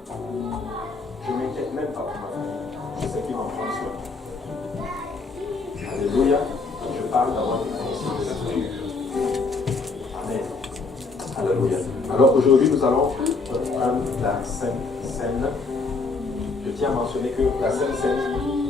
Je ne m'inquiète même pas pour ma famille. Je sais qu'il va en prendre soin. Alléluia. Je parle d'avoir une conscience. Amen. Alléluia. Alors aujourd'hui, nous allons prendre la Sainte Seine. Je tiens à mentionner que la Sainte Seine,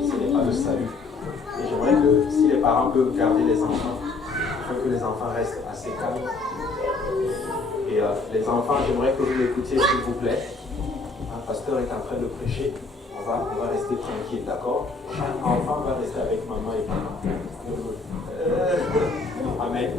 ce n'est pas le salut. Et j'aimerais que si les parents peuvent garder les enfants, afin que les enfants restent assez calmes. Et les enfants, j'aimerais que vous m'écoutiez s'il vous plaît. Un pasteur est en train de prêcher. On va rester tranquille, d'accord? Chaque enfant va rester avec maman et papa. Amen.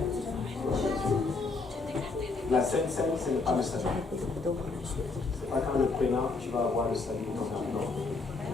La Sainte Seine, ce n'est pas le salut. Ce n'est pas quand le prenant, tu vas avoir le salut dans ton nom.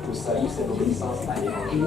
Le salut, c'est l'obéissance à l'évangile.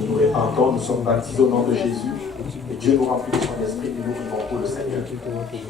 Nous nous répandons, nous sommes baptisés au nom de Jésus. Et Dieu nous remplit de son esprit et nous vivons pour le Seigneur.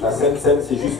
La Sainte Seine, c'est juste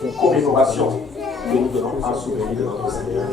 c'est une commémoration que nous donnons en souvenir de notre Seigneur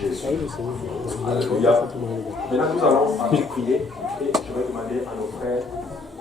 Jésus. Alléluia. Maintenant, nous allons prier et je vais demander à nos frères,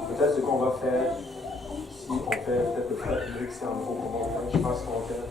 peut-être ce qu'on va faire, si on fait peut-être le frère Luc, c'est un nouveau comment on fait, je pense qu'on va faire.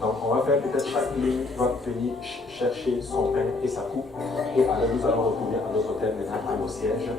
Donc, on va faire peut-être chaque ligne va venir chercher son pain et sa coupe. Et alors, nous allons retourner à notre hôtel maintenant à nos sièges.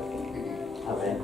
Amen.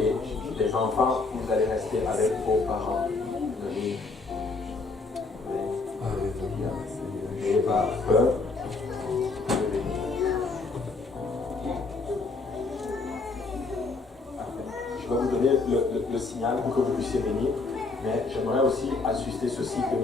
Et les enfants, vous allez rester avec vos parents. Amen. N'ayez pas peur. Je vais vous donner le signal pour que vous puissiez venir. Mais j'aimerais aussi ajuster ceci que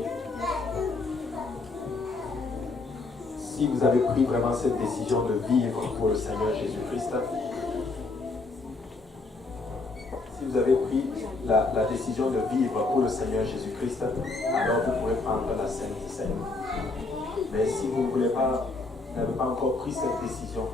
si vous avez pris vraiment cette décision de vivre pour le Seigneur Jésus-Christ, si vous avez pris la décision de vivre pour le Seigneur Jésus-Christ, alors vous pourrez prendre la Sainte Seine. Mais si vous n'avez pas encore pris cette décision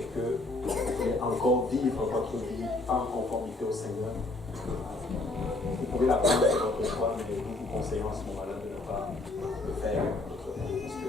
et que vous voulez encore vivre votre vie en conformité au Seigneur, vous pouvez la prendre sur votre foi, mais nous vous conseillons à ce moment-là de ne pas le faire notre vie. Parce que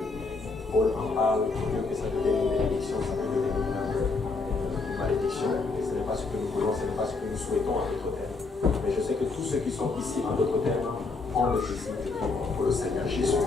Paul en parle, au lieu que ça devienne une bénédiction, ça peut devenir une malédiction. Et ce n'est pas ce que nous voulons, ce n'est pas ce que nous souhaitons à notre terme. Mais je sais que tous ceux qui sont ici en notre terme ont le désir de vivre pour le Seigneur Jésus.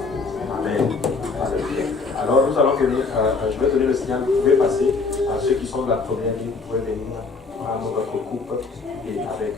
Amen. Alléluia. Alors nous allons venir, je vais donner le signal, vous pouvez passer à ceux qui sont de la première ligne, vous pouvez venir prendre votre coupe et avec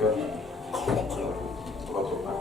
votre pain.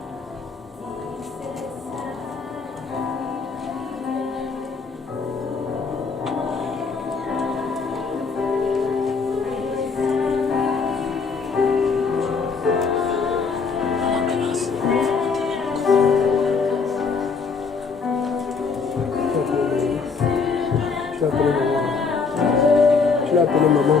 Tu l'as appelé maman.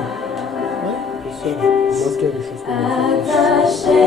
Ouais. C'est ça. Moi, quelque chose comme ça. Attaché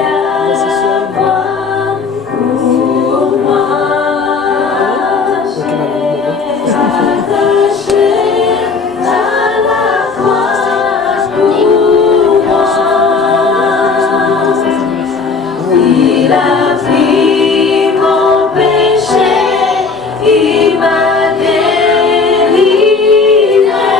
à la croix.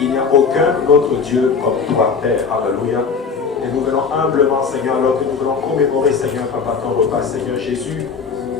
Il n'y a aucun autre Dieu comme toi, Père. Alléluia. Et nous venons humblement, Seigneur, alors que nous voulons commémorer, Seigneur, Papa, ton repas, Seigneur Jésus.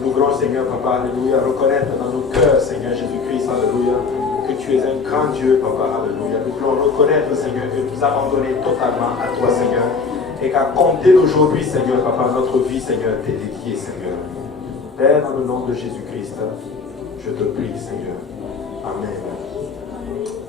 Nous voulons, Seigneur, Papa, Alléluia, reconnaître dans nos cœurs, Seigneur Jésus-Christ, Alléluia, que tu es un grand Dieu, Papa, Alléluia. Nous voulons reconnaître, Seigneur, que nous abandonner totalement à toi, Seigneur. Et qu'à compter d'aujourd'hui, Seigneur, Papa, notre vie, Seigneur, t'est dédiée, Seigneur. Père, dans le nom de Jésus-Christ, je te prie, Seigneur. Amen.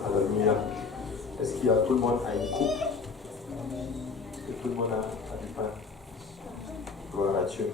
Alléluia. Est-ce qu'il y a tout le monde a une coupe? Est-ce que tout le monde a du pain? Gloire à Dieu.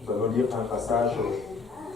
Nous allons lire un passage,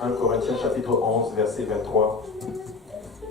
1 Corinthiens chapitre 11, verset 23.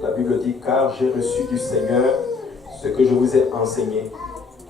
La Bible dit, car j'ai reçu du Seigneur ce que je vous ai enseigné.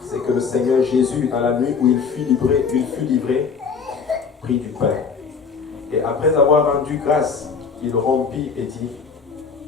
C'est que le Seigneur Jésus, dans la nuit où il fut livré, prit du pain. Et après avoir rendu grâce, il rompit et dit,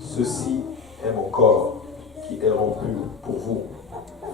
ceci est mon corps qui est rompu pour vous.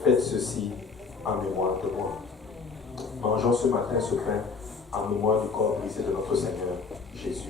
Faites ceci en mémoire de moi. Mangeons ce matin ce pain en mémoire du corps brisé de notre Seigneur Jésus.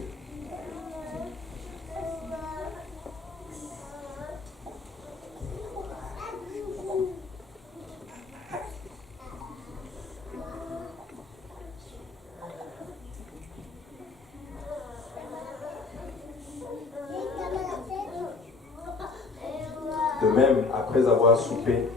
De même, après avoir soupé,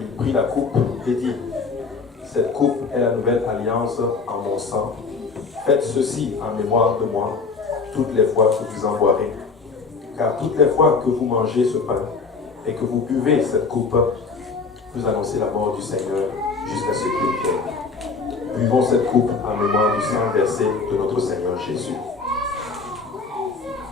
il prit la coupe et dit, cette coupe est la nouvelle alliance en mon sang. Faites ceci en mémoire de moi, toutes les fois que vous en boirez. Car toutes les fois que vous mangez ce pain et que vous buvez cette coupe, vous annoncez la mort du Seigneur jusqu'à ce qu'il vienne. Buvons cette coupe en mémoire du sang versé de notre Seigneur Jésus.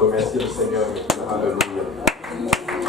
Remercier le Seigneur, alléluia.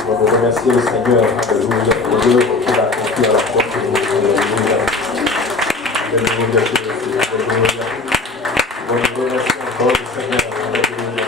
On va remercier le Seigneur, alléluia, pour l'œuvre qu'il a accomplie à la croix pour nous, alléluia. Alléluia, Jésus, alléluia. On va remercier encore le Seigneur, alléluia.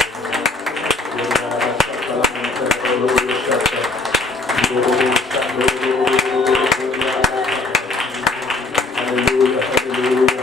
Alléluia, alléluia.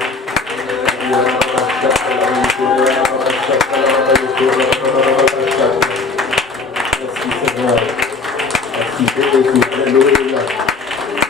Merci Seigneur. Merci Jésus. Alléluia.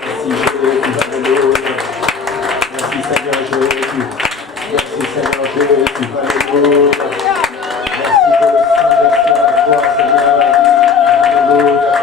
Merci Jésus. Alléluia. Merci Seigneur Jésus. Merci Seigneur Jésus. Alléluia. Merci pour le sang versé à la croix, Seigneur. Alléluia.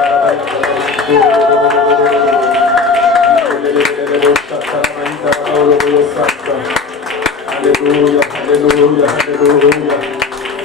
Alléluia, alléluia, alléluia.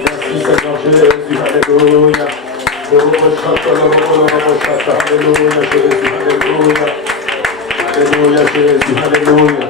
Merci Seigneur Jésus, alléluia. Alléluia Jésus, alléluia. Alléluia Jésus, alléluia.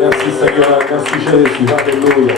Merci Seigneur, merci Jésus, alléluia.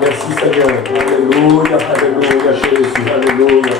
Merci Seigneur, alléluia, alléluia Jésus, alléluia.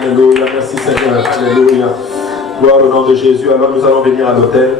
Alléluia, merci Seigneur, alléluia. Gloire au nom de Jésus. Alors nous allons venir à l'autel.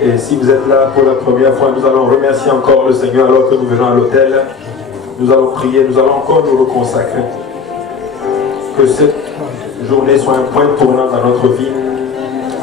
Et si vous êtes là pour la première fois, nous allons remercier encore le Seigneur alors que nous venons à l'autel. Nous allons prier, nous allons encore nous reconsacrer. Que cette journée soit un point tournant dans notre vie.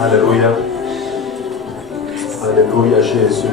Alléluia. Alléluia Jésus.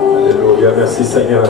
Alléluia. Alléluia. Merci Seigneur.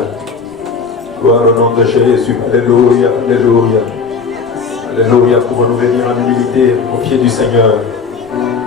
Gloire au nom de Jésus. Alléluia. Alléluia. Alléluia. Pouvons-nous venir en humilité au pied du Seigneur.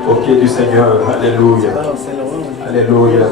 Au pied du Seigneur. Alléluia. Alléluia.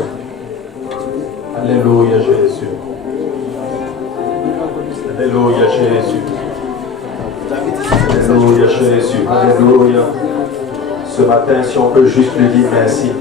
Alléluia Jésus. Alléluia Jésus. Alléluia Jésus. Alléluia. Ce matin, si on peut juste lui dire merci.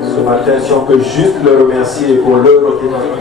Ce matin, si on peut juste le remercier pour l'œuvre qu'il a faite.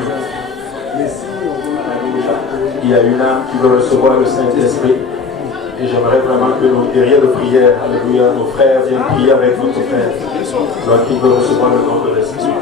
Il y a une âme qui veut recevoir le Saint-Esprit. Et j'aimerais vraiment que nos guerriers de prière, alléluia, nos frères viennent prier avec notre Père. Lorsqu'il veut recevoir le nom de l'Esprit.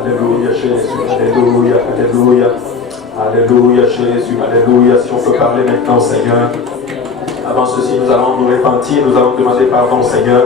Alléluia Jésus, alléluia, alléluia. Alléluia Jésus, alléluia. Si on peut parler maintenant, Seigneur. Avant ceci, nous allons nous repentir, nous allons demander pardon, Seigneur.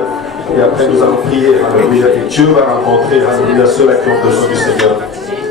Et après, nous allons prier, alléluia. Et Dieu va rencontrer, alléluia, ceux-là qui ont besoin du Seigneur.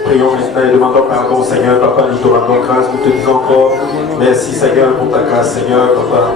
Prions maintenant et demandons pardon, Seigneur. Papa, nous te rendons grâce, nous te disons encore merci, Seigneur, pour ta grâce, Seigneur, Papa.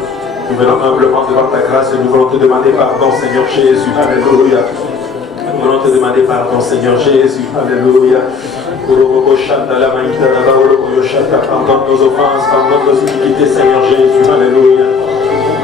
Nous venons humblement devant ta grâce et nous voulons te demander pardon, Seigneur Jésus, alléluia. Nous voulons te demander pardon, Seigneur Jésus, alléluia. Pardonne nos offenses, pardonne nos iniquités, Seigneur Jésus, alléluia.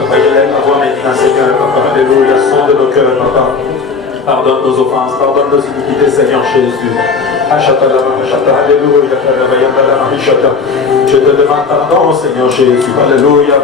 Papa, je lève la voix maintenant, Seigneur, Papa, alléluia, sonde nos cœurs, Papa. Pardonne nos offenses, pardonne nos iniquités, Seigneur Jésus. Alléluia. Je te demande pardon, Seigneur Jésus, alléluia.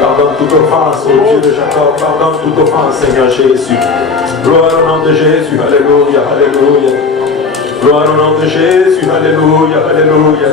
Pardonne toute offense, ô Dieu de Jacob, pardonne toute offense, Seigneur Jésus. Gloire au nom de Jésus, alléluia, alléluia. Gloire au nom de Jésus, alléluia, alléluia.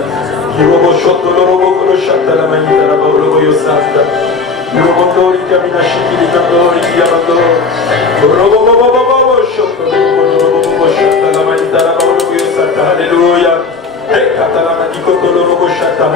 Alléluia.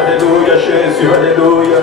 Alléluia, Jésus, alléluia.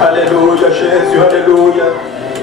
Alléluia, Jésus, alléluia.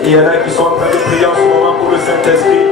Et il y en a qui sont en train de prier en ce moment pour le Saint-Esprit.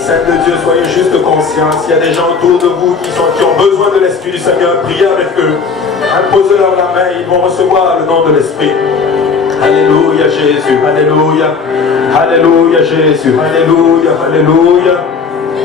Saint de Dieu, soyez juste conscients. Il y a des gens autour de vous qui ont besoin de l'Esprit du Seigneur. Priez avec eux. Imposez-leur la main, ils vont recevoir le nom de l'Esprit. Alléluia, Jésus, alléluia. Alléluia, Jésus, alléluia, alléluia.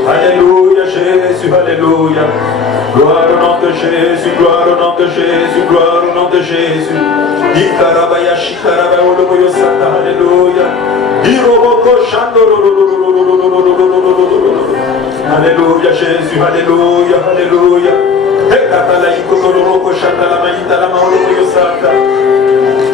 Alléluia, Jésus, alléluia. Gloire au nom de Jésus, gloire au nom de Jésus, gloire au nom de Jésus. Ikarabaya shikarabaya oloboyo sata, alléluia. Iroboko shandoro. Alléluia, Jésus, alléluia, alléluia. Ekatala ikodoroko shandala maïta la maoloboyo sata.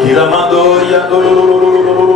Kiramando yandoro.